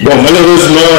Bon, malheureusement,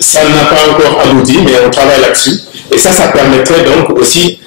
ça n'a pas encore abouti, mais on travaille là-dessus. Et ça permettrait donc aussi,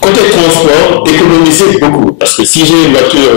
côté transport, d'économiser beaucoup. Parce que si j'ai une voiture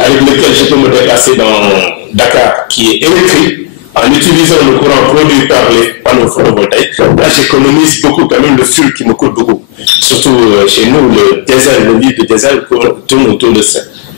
avec laquelle je peux me déplacer dans Dakar, qui est électrique, en utilisant le courant produit par les panneaux photovoltaïques, là j'économise beaucoup quand même le fuel qui me coûte beaucoup. Surtout chez nous, le diesel, le litre de diesel tourne autour de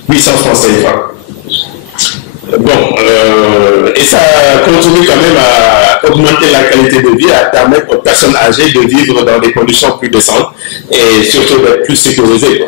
800 francs CFA. Bon, et ça continue quand même à augmenter la qualité de vie, à permettre aux personnes âgées de vivre dans des conditions plus décentes et surtout d'être plus sécurisées.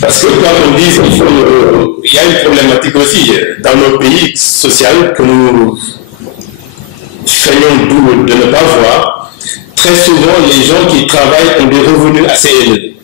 Parce que quand on dit il y a une problématique aussi dans nos pays sociaux que nous feignons de ne pas voir. Très souvent, les gens qui travaillent ont des revenus assez élevés.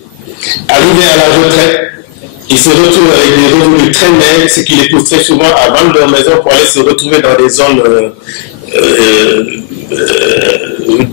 Arrivés à la retraite, ils se retrouvent avec des revenus très maigres, ce qui les pousse très souvent à vendre leur maison pour aller se retrouver dans des zones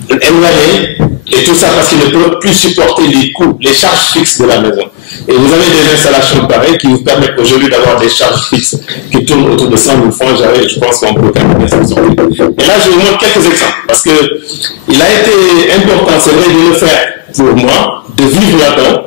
éloignées, et tout ça parce qu'ils ne peuvent plus supporter les coûts, les charges fixes de la maison. Et vous avez des installations pareilles qui vous permettent aujourd'hui d'avoir des charges fixes qui tournent autour de 100 000 francs. Je pense qu'on peut quand même faire ça. Et là, je vous montre quelques exemples, parce qu'il a été important, c'est vrai, de le faire pour moi, de vivre là-dedans,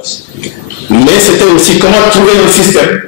mais c'était aussi comment trouver un système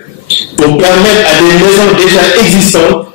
pour permettre à des maisons déjà existantes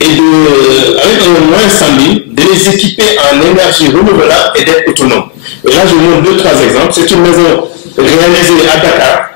et avec un moins 100 000, de les équiper en énergie renouvelable et d'être autonomes. Et là, je vous montre 2-3 exemples. C'est une maison réalisée à Dakar.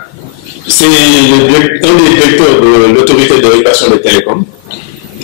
C'est un des directeurs de l'autorité de régulation des télécoms.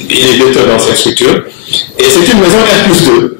Il est directeur dans cette structure. Et c'est une maison R+2,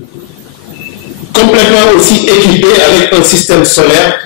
complètement aussi équipée avec un système solaire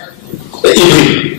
hybride,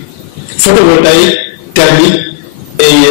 photovoltaïque, thermique et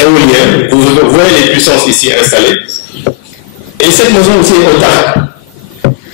éolien. Vous voyez les puissances ici installées. Et cette maison aussi est autarque.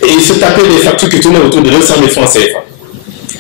Et il se tapait des factures qui tournaient autour de 200 000 francs CFA.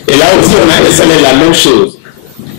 Et là aussi, on a installé la même chose.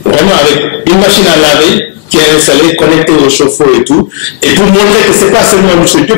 Vraiment avec une machine à laver qui est installée, connectée au chauffe-eau et tout. Et pour montrer que ce n'est pas seulement M. Dieu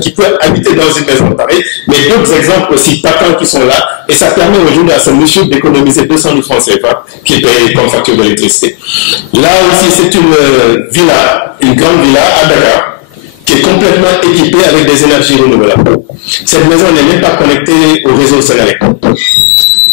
qui peut habiter dans une maison pareille, mais d'autres exemples aussi patents qui sont là. Et ça permet aujourd'hui à ce monsieur d'économiser 200 000 francs CFA qui paye comme facture d'électricité. Là aussi, c'est une villa, une grande villa à Dakar, qui est complètement équipée avec des énergies renouvelables. Cette maison n'est même pas connectée au réseau Sénégal.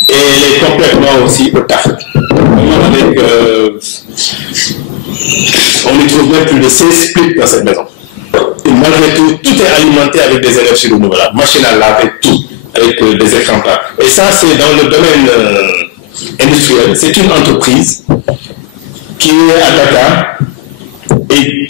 Et elle est complètement aussi autarque. On y trouve même plus de 16 splits dans cette maison. Et malgré tout, tout est alimenté avec des énergies renouvelables. Machine à laver, tout, avec des écrans plats. Et ça, c'est dans le domaine industriel. C'est une entreprise qui est à Dakar. Et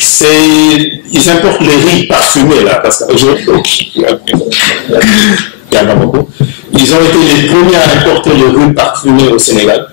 ils importent les riz parfumés là, parce qu'aujourd'hui, il y en a beaucoup. Ils ont été les premiers à importer le riz parfumé au Sénégal.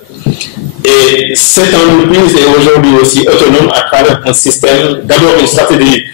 Et cette entreprise est aujourd'hui aussi autonome à travers un système, d'abord une stratégie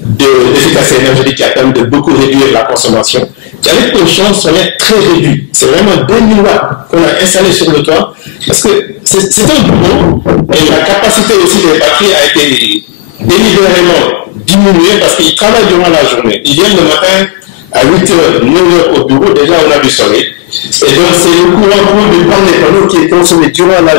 d'efficacité énergétique qui a permis de beaucoup réduire la consommation, avec un champ solaire très réduit. C'est vraiment 2000 watts qu'on a installé sur le toit, parce que c'est un bureau, et la capacité aussi des batteries a été délibérément diminuée parce qu'ils travaillent durant la journée. Ils viennent le matin à 8h, 9h au bureau, déjà on a du soleil. Et donc c'est le courant produit par les panneaux qui est consommé durant la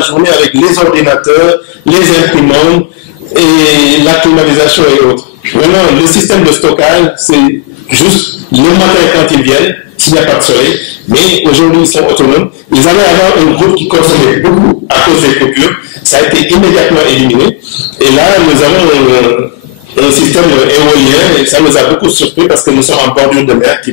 journée avec les ordinateurs, les imprimantes et la climatisation et autres. Vraiment, le système de stockage, c'est juste le matin quand ils viennent, s'il n'y a pas de soleil, mais aujourd'hui ils sont autonomes. Ils allaient avoir un groupe qui consommait beaucoup à cause des coupures, ça a été immédiatement éliminé. Et là, nous avons un système éolien, et ça nous a beaucoup surpris parce que nous sommes en bordure de mer qui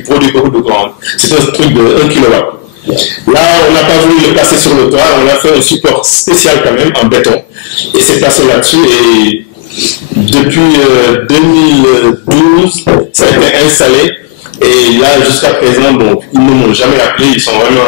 produit beaucoup de courant. C'est un truc de 1 kW. Là, on n'a pas voulu le placer sur le toit, on a fait un support spécial quand même en béton et c'est placé là-dessus. Et depuis 2012, ça a été installé et là, jusqu'à présent, donc, ils ne m'ont jamais appelé, ils sont vraiment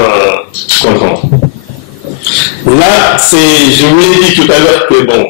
contents. Là, je vous l'ai dit tout à l'heure que bon,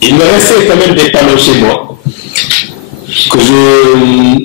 il me restait quand même des panneaux chez moi que je ne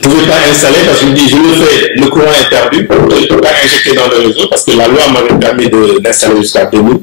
pouvais pas installer parce que je me dis, je le fais, le courant est perdu, je ne peux pas injecter dans le réseau parce que la loi m'avait permis d'installer jusqu'à 2000.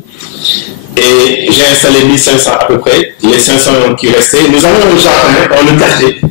Et j'ai installé 1500 à peu près, les 500 qui restaient. Nous avons un jardin dans le quartier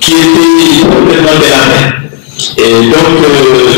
qui était complètement délabré. Et donc,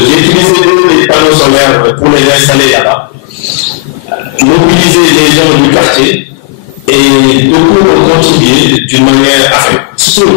j'ai utilisé les panneaux solaires pour les installer là-bas, mobiliser les gens du quartier. Et beaucoup ont contribué d'une manière, enfin, surtout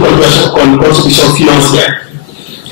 une contribution financière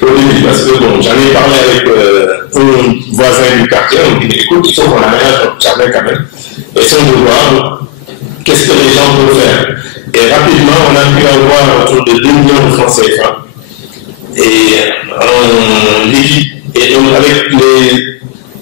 au début, parce que bon, j'en ai parlé avec un voisin du quartier, on me dit écoute, il faut qu'on aménage notre jardin quand même, essayons de voir qu'est-ce que les gens peuvent faire. Et rapidement, on a pu avoir autour de 2 millions de francs CFA. Et en équipe, et donc avec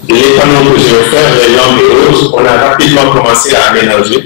les panneaux que j'ai offerts, les lampes et autres, on a rapidement commencé à aménager.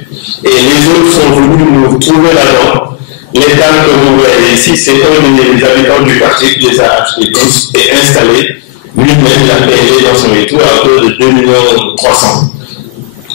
Et les autres sont venus nous trouver là-dedans. Les dames que vous voyez ici, c'est un des habitants du quartier qui les a achetés et installés. Lui-même, il a payé dans son étau à hauteur de 2 300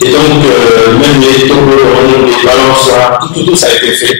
000. Et donc, même les taureaux, les balançoires, tout ça a été fait.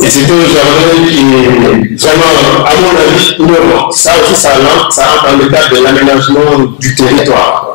Et c'est un jardin qui est vraiment, à mon avis, innovant. Ça aussi, ça entre dans le cadre de l'aménagement du territoire.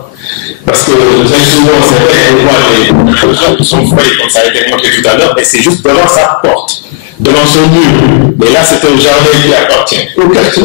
Parce que très souvent, c'est vrai qu'on voit les gens qui sont froids, comme ça a été montré tout à l'heure, mais c'est juste devant sa porte, devant son mur. Mais là, c'est un jardin qui appartient au quartier.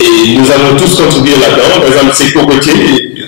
Et nous avons tous contribué là-dedans. Par exemple, ces cocotiers,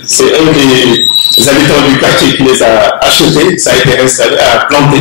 c'est un des habitants du quartier qui les a achetés, ça a été installé, planté.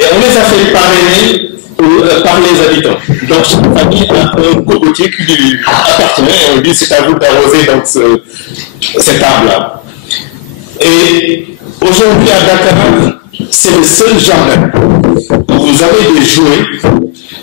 Et on les a fait parrainer par les habitants. Donc, chaque famille a un cocotier qui lui appartient et on dit c'est à vous d'arroser cet arbre-là. Et aujourd'hui à Dakar, c'est le seul jardin où vous avez des jouets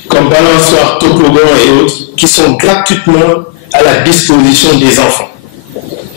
comme balançoires, toboggans et autres qui sont gratuitement à la disposition des enfants.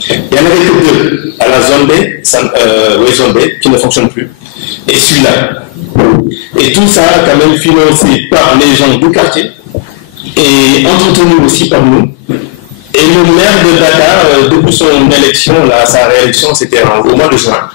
Il n'y en avait que 2 à la zone B, zone B, qui ne fonctionne plus, et celui-là. Et tout ça, quand même, financé par les gens du quartier et entretenu aussi par nous. Et le maire de Dakar, depuis son élection, sa réélection, c'était au mois de juin.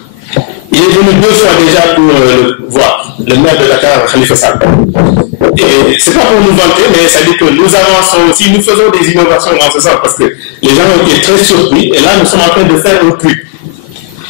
Il est venu 2 fois déjà pour le voir, le maire de Dakar, Khalifa Sall. Et ce n'est pas pour nous vanter, mais ça dit que nous avançons aussi, nous faisons des innovations dans ce sens, parce que les gens ont été très surpris. Et là, nous sommes en train de faire un puits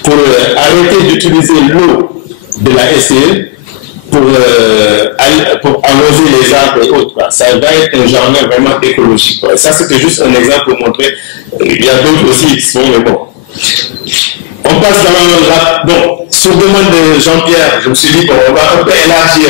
pour arrêter d'utiliser l'eau de la SCE pour arroser les arbres et autres. Ça va être un jardin vraiment écologique. Et ça, c'était juste un exemple pour montrer. Il y a d'autres aussi qui sont, mais bon. On passe dans bon, sur demande de Jean-Pierre, je me suis dit, bon, on va un peu élargir,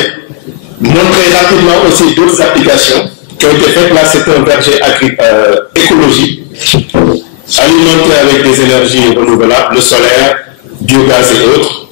montrer rapidement aussi d'autres applications qui ont été faites. Là, c'est un verger écologique, alimenté avec des énergies renouvelables, le solaire, biogaz et autres.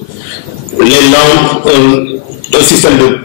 Les lampes, un système de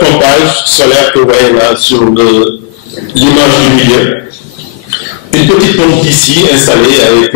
pompage solaire que vous voyez là sur l'image du milieu. Une petite pompe d'ici installée avec,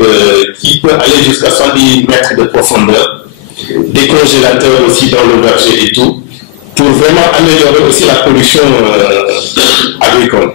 qui peut aller jusqu'à 110 mètres de profondeur, des congélateurs aussi dans le verger et tout, pour vraiment améliorer aussi la production agricole.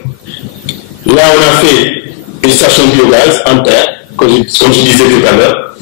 Là, on a fait une station biogaz en terre, comme je disais tout à l'heure.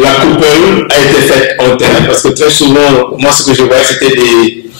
La coupole a été faite en terre, parce que très souvent, moi ce que je voyais, c'était des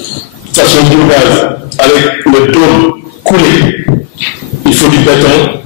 stations biogaz avec le dôme coulé. Il faut du béton.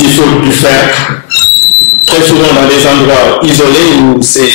Il faut du fer, très souvent dans des endroits isolés où ces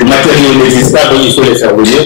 matériaux n'existent pas, donc il faut les faire venir.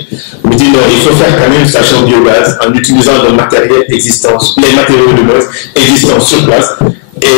On dit non, il faut faire quand même une station biogaz en utilisant le matériel existant, les matériaux de base existants sur place. Et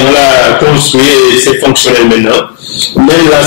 on l'a construit et c'est fonctionnel maintenant. Même la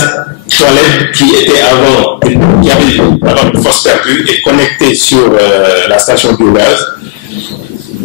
toilette qui était avant, qui avait une force perdue, est connectée sur la station biogaz.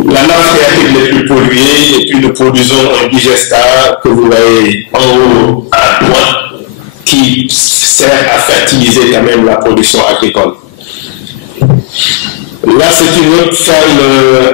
La nappe phréatique n'est plus polluée et puis nous produisons un digestat que vous voyez en haut à droite qui sert à fertiliser quand même la production agricole. Là, c'est une autre ferme,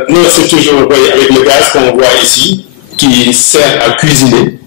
non, c'est toujours avec le gaz qu'on voit ici, qui sert à cuisiner.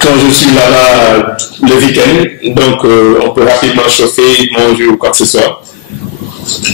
Quand je suis là-bas le week-end, donc on peut rapidement chauffer, manger ou quoi que ce soit.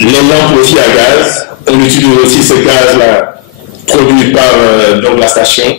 Les lampes aussi à gaz, on utilise aussi ce gaz-là produit par donc la station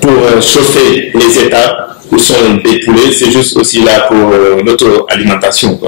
pour chauffer les étables où sont des poulets. C'est juste aussi là pour l'auto-alimentation.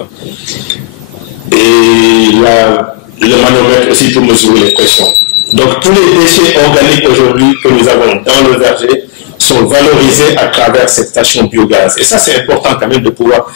Et là, le manomètre aussi pour mesurer les pressions. Donc tous les déchets organiques aujourd'hui que nous avons dans le verger sont valorisés à travers cette station biogaz. Et ça, c'est important quand même de pouvoir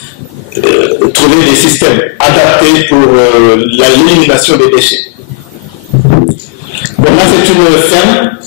trouver des systèmes adaptés pour l'élimination des déchets. Bon, là, c'est une ferme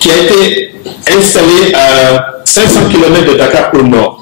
qui a été installée à 500 km de Dakar au nord,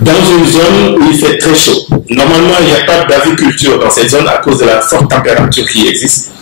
dans une zone où il fait très chaud. Normalement, il n'y a pas d'aviculture dans cette zone à cause de la forte température qui existe.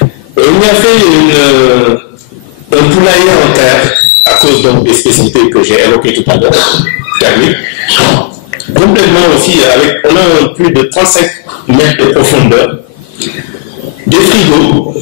Et on y a fait un poulailler en terre, à cause donc des spécificités que j'ai évoquées tout à l'heure, thermique. Complètement aussi, on a plus de 35 mètres de profondeur, des frigos,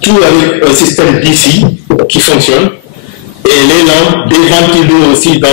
tout avec un système d'ici qui fonctionne, et les lampes, des ventilos aussi dans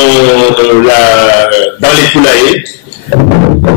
les poulaillers.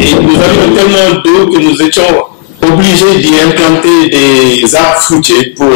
Et nous avions tellement d'eau que nous étions obligés d'y implanter des arbres fruitiers pour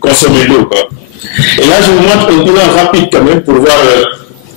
consommer l'eau. Et là, je vous montre un bilan rapide quand même pour voir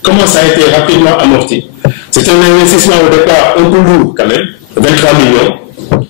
comment ça a été rapidement amorti. C'est un investissement au départ un peu lourd quand même, 23 millions,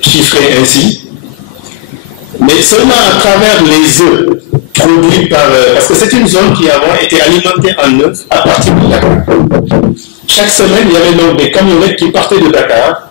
chiffré ainsi. Mais seulement à travers les œufs produits parce que c'est une zone qui avant était alimentée en œufs à partir de Dakar. Chaque semaine, il y avait donc des camionnettes qui partaient de Dakar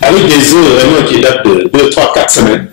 avec des œufs vraiment qui datent de 2, 3, 4 semaines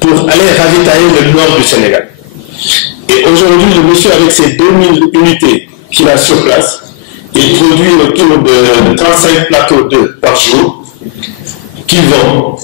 pour aller ravitailler le nord du Sénégal. Et aujourd'hui, le monsieur, avec ses 2000 unités qu'il a sur place, il produit autour de 35 plateaux d'œufs par jour qu'il vend.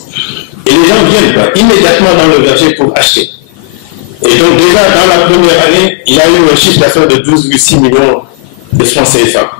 Et les gens viennent immédiatement dans le verger pour acheter. Et donc déjà, dans la première année, il a eu un chiffre d'affaires de 12,6 millions de francs CFA.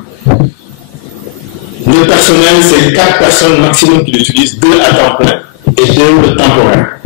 Le personnel, c'est 4 personnes maximum qui l'utilisent, 2 à temps plein et 2 temporaires.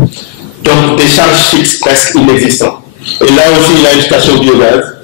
Donc des charges fixes presque inexistantes. Et là aussi, il a une station biogaz.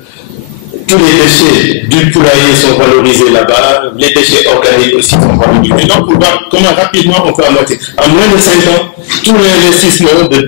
Tous les déchets du poulailler sont valorisés là-bas, les déchets organiques aussi sont valorisés. Et donc, pour voir comment rapidement on peut amortir. En moins de 5 ans, tout l'investissement de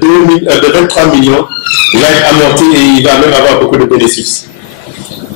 23 millions va être amorti et il va même avoir beaucoup de bénéfices.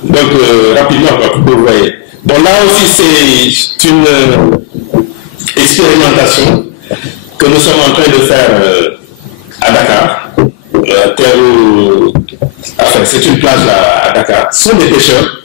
Donc, rapidement, vous voyez. Bon, là aussi, c'est une expérimentation que nous sommes en train de faire à Dakar. Enfin, c'est une plage à Dakar. Ce sont des pêcheurs.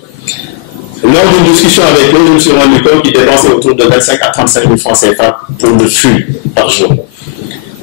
Lors d'une discussion avec eux, je me suis rendu compte qu'ils dépensaient autour de 25 à 35 000 francs CFA pour le flux par jour.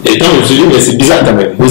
Et donc, je me suis dit, mais c'est bizarre quand même. Vous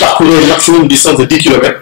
parcourez un maximum de distance de 10 km,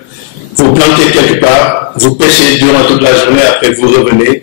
vous plantez quelque part, vous pêchez durant toute la journée, après vous revenez.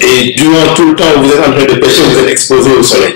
Et durant tout le temps où vous êtes en train de pêcher, vous êtes exposé au soleil.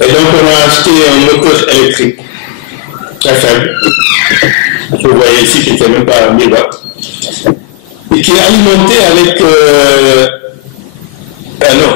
Et donc, on a acheté un moteur électrique très faible. Vous voyez ici qui ne fait même pas 1000 watts. Et qui est alimenté avec... non,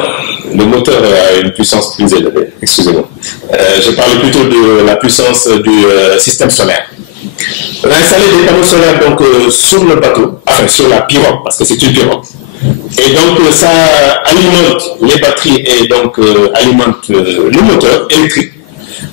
le moteur a une puissance plus élevée, excusez-moi. Je parlais plutôt de la puissance du système solaire. On a installé des panneaux solaires donc, sur le bateau, enfin sur la pirogue, parce que c'est une pirogue. Et donc ça alimente les batteries et donc alimente le moteur électrique.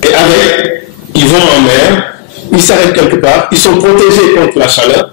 Et avec, ils vont en mer, ils s'arrêtent quelque part, ils sont protégés contre la chaleur,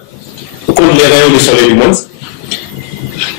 contre les rayons du soleil du monde.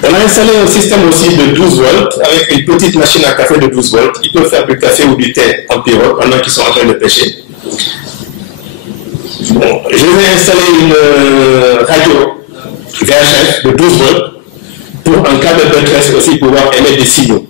On a installé un système aussi de 12 volts avec une petite machine à café de 12 volts. Ils peuvent faire du café ou du thé en pirogue pendant qu'ils sont en train de pêcher. Bon, je vais installer une radio VHF de 12 volts pour en cas de détresse aussi pouvoir émettre des signaux.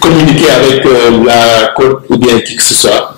Communiquer avec la côte ou bien qui que ce soit.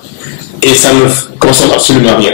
Et ça ne consomme absolument rien.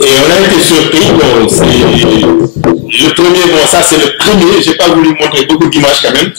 Et on a été surpris, bon, le premier, bon ça c'est le premier, je n'ai pas voulu montrer beaucoup d'images quand même.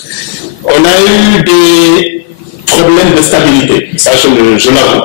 On a eu des problèmes de stabilité, ça je l'avoue.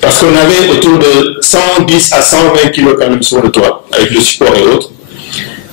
Parce qu'on avait autour de 110 à 120 kg quand même sur le toit, avec le support et autres.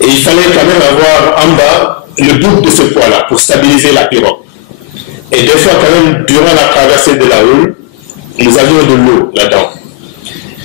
Et il fallait quand même avoir en bas le double de ce poids-là pour stabiliser la pirogue. Et des fois, quand même, durant la traversée de la houle, nous avions de l'eau là-dedans.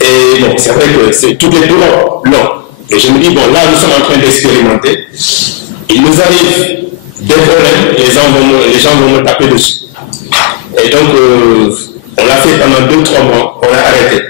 Et bon, c'est vrai que c'est tous les pirogues longs. Et je me dis, bon, là, nous sommes en train d'expérimenter. Il nous arrive des problèmes, les gens vont me taper dessus. Et donc, on l'a fait pendant 2-3 mois, on a arrêté.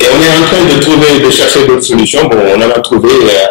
Et on est en train de chercher d'autres solutions. Bon, on en a trouvé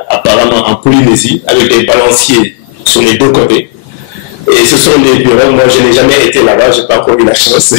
apparemment en Polynésie, avec des balanciers sur les deux côtés. Et ce sont des bureaux, moi je n'ai jamais été là-bas, je n'ai pas encore eu la chance.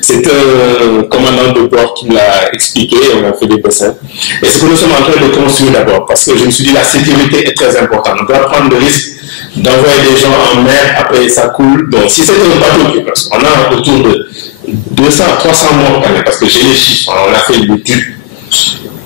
C'est un commandant de bord qui me l'a expliqué, on a fait des dessins. Et ce que nous sommes en train de construire d'abord, parce que je me suis dit la sécurité est très importante. On doit prendre le risque d'envoyer des gens en mer, après ça coule. Donc si c'est un bateau, parce qu'on a autour de 200 à 300 morts quand même, parce que j'ai les chiffres, on a fait l'étude.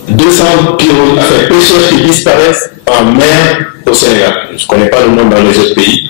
200 pêcheurs qui disparaissent en mer au Sénégal. Je ne connais pas le nom dans les autres pays.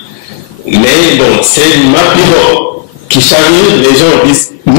Mais bon, c'est ma pirogue qui chavire, les gens disent non,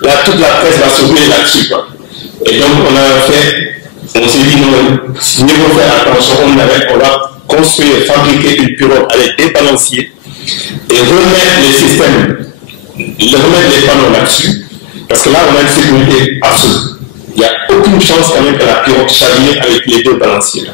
là, toute la presse va s'ouvrir là-dessus. Et donc on s'est dit non, si nous devons faire attention, on va construire, fabriquer une pirogue avec des balanciers et remettre les systèmes, remettre les panneaux là-dessus, parce que là on a une sécurité absolue. Il n'y a aucune chance quand même que la pirogue chavire avec les deux balanciers là.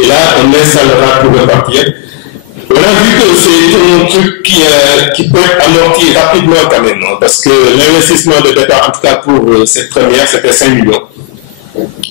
Et là on installera pour repartir. On a vu que c'est un truc qui peut être amorti rapidement quand même, non? Parce que l'investissement de départ, en tout cas pour cette première, c'était 5 millions.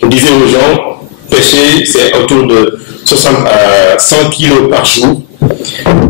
On disait aux gens, pêcher, c'est autour de 60 à 100 kilos par jour.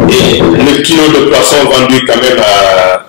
Et le kilo de poisson vendu quand même à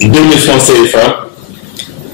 2000 francs CFA.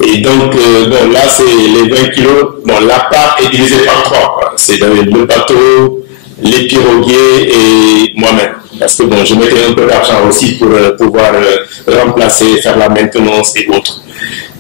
Et donc, bon, là, c'est les 20 kilos. Bon, la part est divisée par 3. C'est le bateau, les piroguiers et moi-même. Parce que bon, je mettais un peu d'argent aussi pour pouvoir remplacer, faire la maintenance et autres.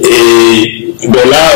Et bon, là,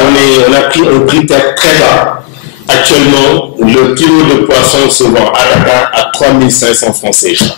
on a pris un prix très bas. Actuellement, le kilo de poisson se vend à Dakar à 3500 francs CFA.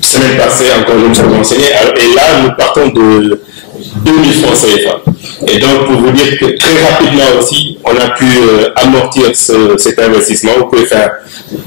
Semaine passée, encore, je me suis renseigné. Et là, nous partons de 2000 francs CFA. Et donc, pour vous dire que très rapidement aussi, on a pu amortir cet investissement. Vous pouvez faire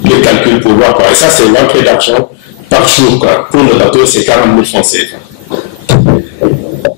le calcul pour voir quoi. Et ça, c'est l'entrée d'argent par jour, quoi. Pour le bateau, c'est 40 000 francs CFA.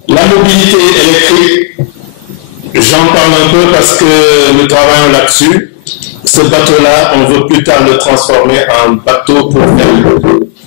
La mobilité électrique, j'en parle un peu parce que nous travaillons là-dessus. Ce bateau-là, on veut plus tard le transformer en bateau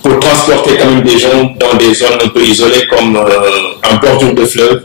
pour transporter quand même des gens dans des zones un peu isolées comme en bordure de fleuve.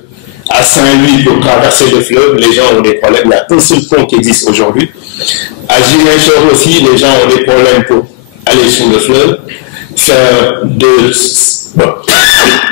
À Saint-Louis, pour traverser le fleuve, les gens ont des problèmes. Il y a un seul pont qui existe aujourd'hui. À Ziguinchor aussi, les gens ont des problèmes pour aller sur le fleuve. Faire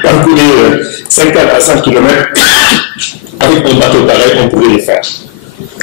parcourir 50 à 100 km avec un bateau pareil, on pouvait le faire.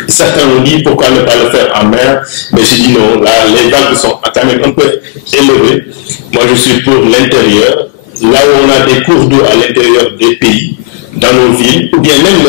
Certains ont dit pourquoi ne pas le faire en mer, mais j'ai dit non, là les vagues sont quand même un peu élevées. Moi je suis pour l'intérieur, là où on a des cours d'eau à l'intérieur des pays, dans nos villes, ou bien même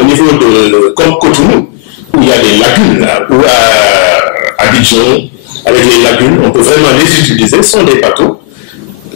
au niveau de comme Cotonou, où il y a des lagunes, là, ou à Abidjan, avec les lagunes, on peut vraiment les utiliser, ce sont des bateaux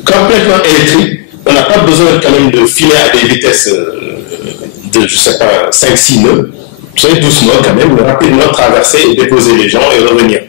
complètement électriques. On n'a pas besoin quand même de filer à des vitesses de, je ne sais pas, 5-6 nœuds. Très doucement quand même, rapidement traverser et déposer les gens et revenir.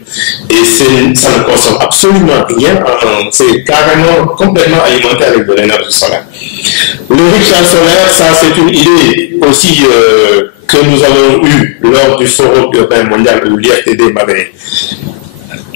Et ça ne consomme absolument rien, c'est carrément complètement alimenté avec de l'énergie solaire. Le rickshaw solaire, ça c'est une idée aussi que nous avons eue lors du Forum urbain mondial où l'IRTD m'avait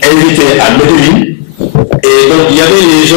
invité à Medellin. Et donc il y avait les gens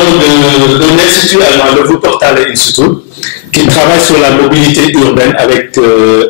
de l'Institut allemand, le Wuppertaler Institut, qui travaillent sur la mobilité urbaine avec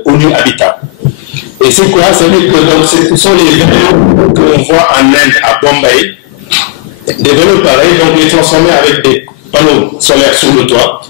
ONU Habitat. Et c'est quoi? Ce sont les vélos qu'on voit en Inde, à Bombay. Des vélos pareils, donc les transformer avec des panneaux solaires sur le toit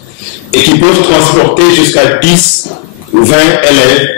et qui peuvent transporter jusqu'à 10 ou 20 élèves,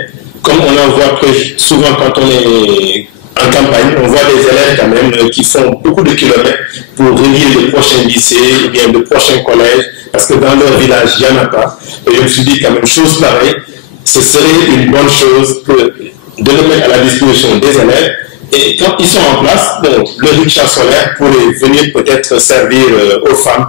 comme on en voit très souvent quand on est en campagne. On voit des élèves quand même qui font beaucoup de kilomètres pour relier le prochain lycée ou bien le prochain collège, parce que dans leur village, il n'y en a pas. Et je me suis dit quand même, chose pareille, ce serait une bonne chose de le mettre à la disposition des élèves. Et quand ils sont en place, bon, le rickshaw solaire pourrait venir peut-être servir aux femmes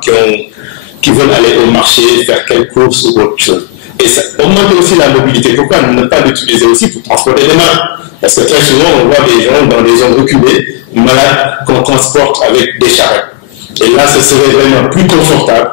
qui veulent aller au marché, faire quelques courses ou autre chose. Et ça augmente aussi la mobilité. Pourquoi ne pas l'utiliser aussi pour transporter des malades? Parce que très souvent, on voit des gens dans des zones reculées, malades, qu'on transporte avec des charrettes. Et là, ce serait vraiment plus confortable.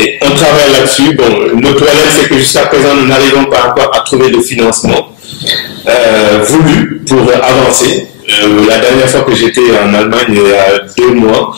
Et on travaille là-dessus. Bon, le problème, c'est que jusqu'à présent, nous n'arrivons pas encore à trouver de financement voulu pour avancer. La dernière fois que j'étais en Allemagne, il y a 2 mois,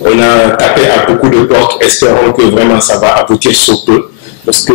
on a tapé à beaucoup de portes, espérant que vraiment ça va aboutir sous peu. Parce que,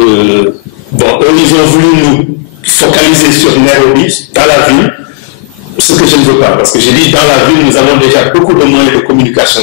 bon, eux, ils ont voulu nous focaliser sur Nairobi, dans la ville, ce que je ne veux pas. Parce que j'ai dit, dans la ville, nous avons déjà beaucoup de moyens de communication,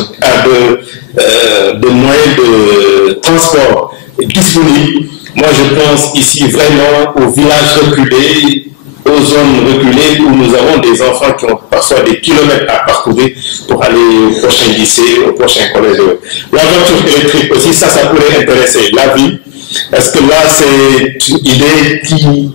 de moyens de transport disponibles. Moi, je pense ici vraiment aux villages reculés, aux zones reculées où nous avons des enfants qui ont parfois des kilomètres à parcourir pour aller au prochain lycée, au prochain collège. La voiture électrique aussi, ça pourrait intéresser la ville, parce que là, c'est une idée qui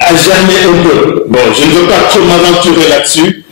a germé un peu. Bon, je ne veux pas trop m'aventurer là-dessus.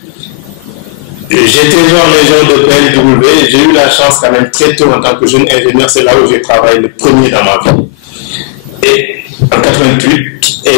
J'étais voir les gens de BMW, j'ai eu la chance quand même très tôt en tant que jeune ingénieur, c'est là où j'ai travaillé le premier dans ma vie. Et en 88, et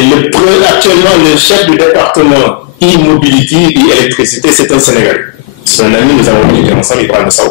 actuellement le chef du département e-mobility et électricité, c'est un Sénégalais. C'est un ami, nous avons été ensemble, il parle de ça.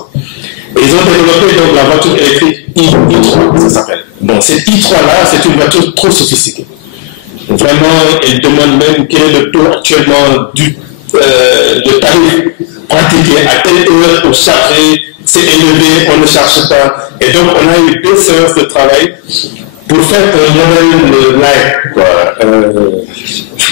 Et ils ont développé donc la voiture électrique i3, ça s'appelle. Bon, cette i3-là, c'est une voiture trop sophistiquée. Vraiment, elle demande même quel est le taux actuellement le tarif pratiqué à telle heure pour charger, c'est élevé, on ne charge pas. Et donc, on a eu 2 séances de travail pour faire un modèle live.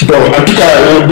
Bon, en tout cas, on a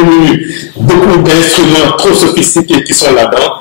beaucoup d'instruments trop sophistiqués qui sont là-dedans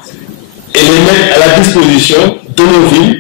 et les mettre à la disposition de nos villes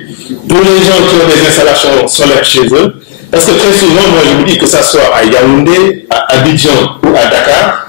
pour les gens qui ont des installations solaires chez eux. Parce que très souvent, moi je vous dis que ça soit à Yaoundé, à Abidjan ou à Dakar,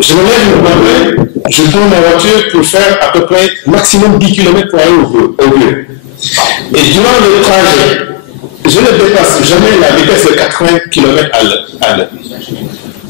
je me lève le matin, je prends ma voiture pour faire à peu près maximum 10 km pour aller au lieu. Et durant le trajet, je ne dépasse jamais la vitesse de 80 km à l'heure.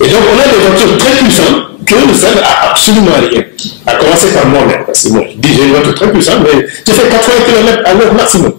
Et donc on a des voitures très puissantes qui ne servent à absolument rien. À commencer par moi-même, parce que moi je dis j'ai une voiture très puissante, mais je fais 80 km à l'heure maximum.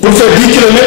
Pour faire 10 km,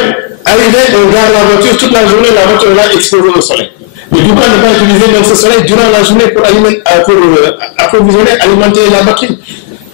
arriver, on garde la voiture toute la journée, la voiture là exposée au soleil. Mais pourquoi ne pas utiliser donc ce soleil durant la journée pour approvisionner, alimenter la batterie?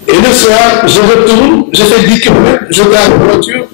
Et le soir, je retourne, je fais 10 km, je garde la voiture,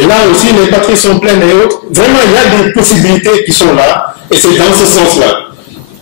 et là aussi les batteries sont pleines et autres. Vraiment, il y a des possibilités qui sont là, et c'est dans ce sens-là.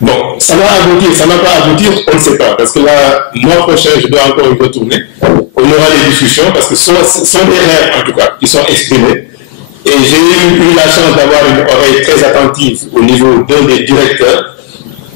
Bon, ça va aboutir, ça ne va pas aboutir, on ne sait pas, parce que là, le mois prochain, je dois encore y retourner. On aura des discussions, parce que ce sont des rêves, en tout cas, qui sont exprimés. Et j'ai eu la chance d'avoir une oreille très attentive au niveau d'un des directeurs.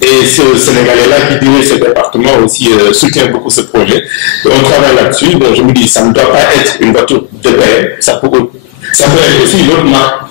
Et ce Sénégalais-là qui dirige ce département aussi soutient beaucoup ce projet. Et on travaille là-dessus. Donc je me dis, ça ne doit pas être une voiture de paix. Ça peut être aussi une autre marque.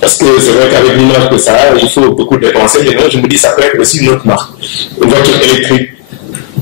Parce que c'est vrai qu'avec l'image que ça a, il faut beaucoup dépenser. Mais non, je me dis, ça peut être aussi une autre marque. Une voiture électrique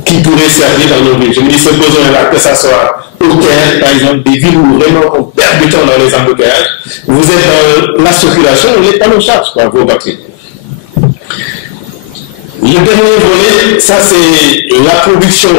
qui pourrait servir dans nos villes. Je me dis, ce besoin-là, que ça soit au Caire, par exemple, des villes où vraiment on perd du temps dans les embouteillages, vous êtes dans la circulation, vous n'êtes pas en charge par vos batteries. Le dernier volet, ça c'est la production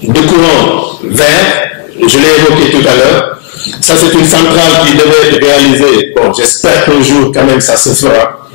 de courant vert, je l'ai évoqué tout à l'heure. Ça c'est une centrale qui devait être réalisée, bon j'espère qu'un jour quand même ça se fera,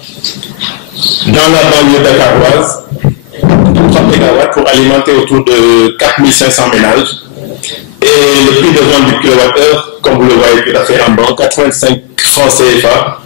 dans la banlieue dakaroise, 3 MW pour alimenter autour de 4500 ménages. Et le prix de vente du kilowattheure, comme vous le voyez tout à fait en bas, 85 francs CFA.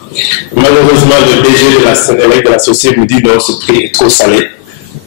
Malheureusement, le DG de la Sénélec de la société me dit non, ce prix est trop salé.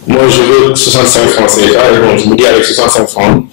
Moi, je veux 65 francs CFA. Et bon, je me dis avec 65 francs,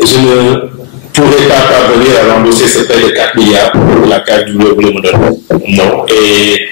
je ne pourrais pas parvenir à rembourser ce prêt de 4 milliards pour la carte du bleu me donne. Non. Et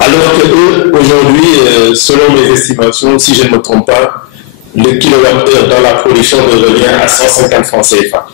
alors que eux, aujourd'hui, selon mes estimations, si je ne me trompe pas, le kilowattheure dans la production revient à 150 francs CFA.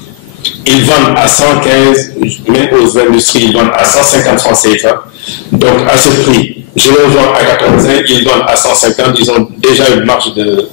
Ils vendent à 115, même aux industries, ils vendent à 150 francs CFA. Donc à ce prix, je le vends à 85, ils vendent à 150, ils ont déjà une marge de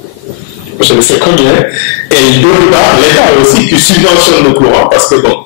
je ne sais combien. Et d'autre part, l'État aussi qui subventionne le courant, parce que bon,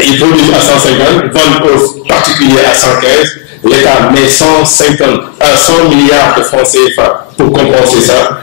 ils produisent à 150, vendent aux particuliers à 115, l'État met 100 milliards de francs CFA pour compenser ça.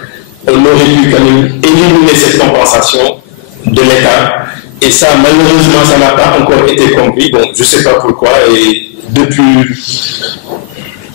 On aurait pu quand même éliminer cette compensation de l'État. Et ça, malheureusement, ça n'a pas encore été compris. Bon, je ne sais pas pourquoi. Et depuis,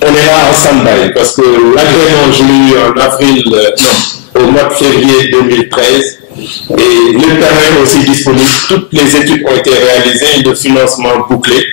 on est là en stand-by. Parce que l'agrément, je l'ai eu en avril, non, au mois de février 2013. Et le terrain est aussi disponible, toutes les études ont été réalisées, le financement bouclé.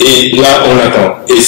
Et là, on attend. Et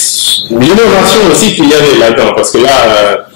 l'innovation aussi qu'il y avait là-dedans, parce que là,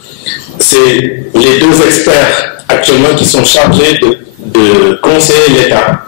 c'est les deux experts actuellement qui sont chargés de conseiller l'État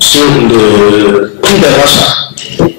sur le prix de rachat,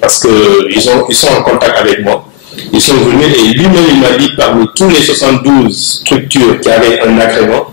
parce qu'ils sont en contact avec moi. Ils sont venus et lui-même il m'a dit parmi tous les 72 structures qui avaient un agrément,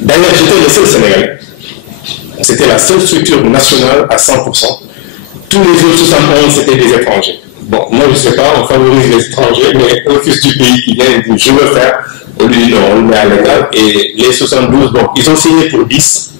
d'ailleurs j'étais le seul Sénégalais, c'était la seule structure nationale à 100%. Tous les autres 71 c'était des étrangers. Bon, moi je ne sais pas, on favorise les étrangers, mais un fils du pays qui vient et dit je veux faire, on lui dit non, on le met à l'égal. Et les 72, bon, ils ont signé pour 10.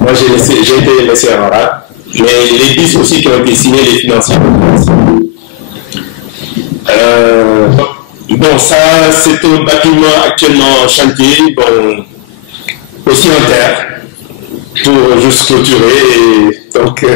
Moi j'ai été laissé en rade, mais les 10 aussi qui ont été signés, les financiers. Bon, ça c'est un bâtiment actuellement en chantier, bon, aussi en terre, pour juste clôturer, et donc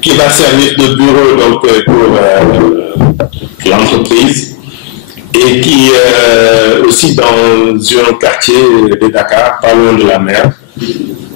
qui va servir de bureau donc, pour l'entreprise, et qui aussi dans un quartier de Dakar, pas loin de la mer,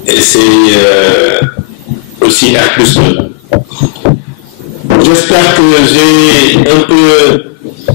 et c'est aussi un plus de. J'espère que j'ai un peu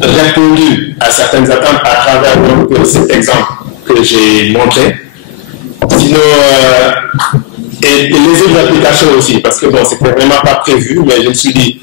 répondu à certaines attentes à travers donc, cet exemple que j'ai montré. Sinon, et les autres applications aussi, parce que bon, c'était vraiment pas prévu, mais je me suis dit,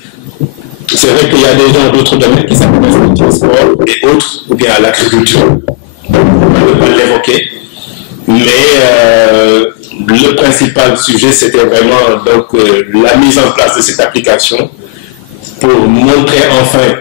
c'est vrai qu'il y a des gens d'autres domaines qui s'intéressent au transport et autres, ou bien à l'agriculture, on ne peut pas l'évoquer, mais le principal sujet, c'était vraiment donc, la mise en place de cette application pour montrer enfin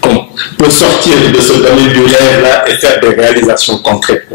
qu'on peut sortir de ce domaine du rêve-là et faire des réalisations concrètes.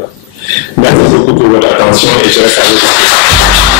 Merci beaucoup pour votre attention et je reste à votre disposition.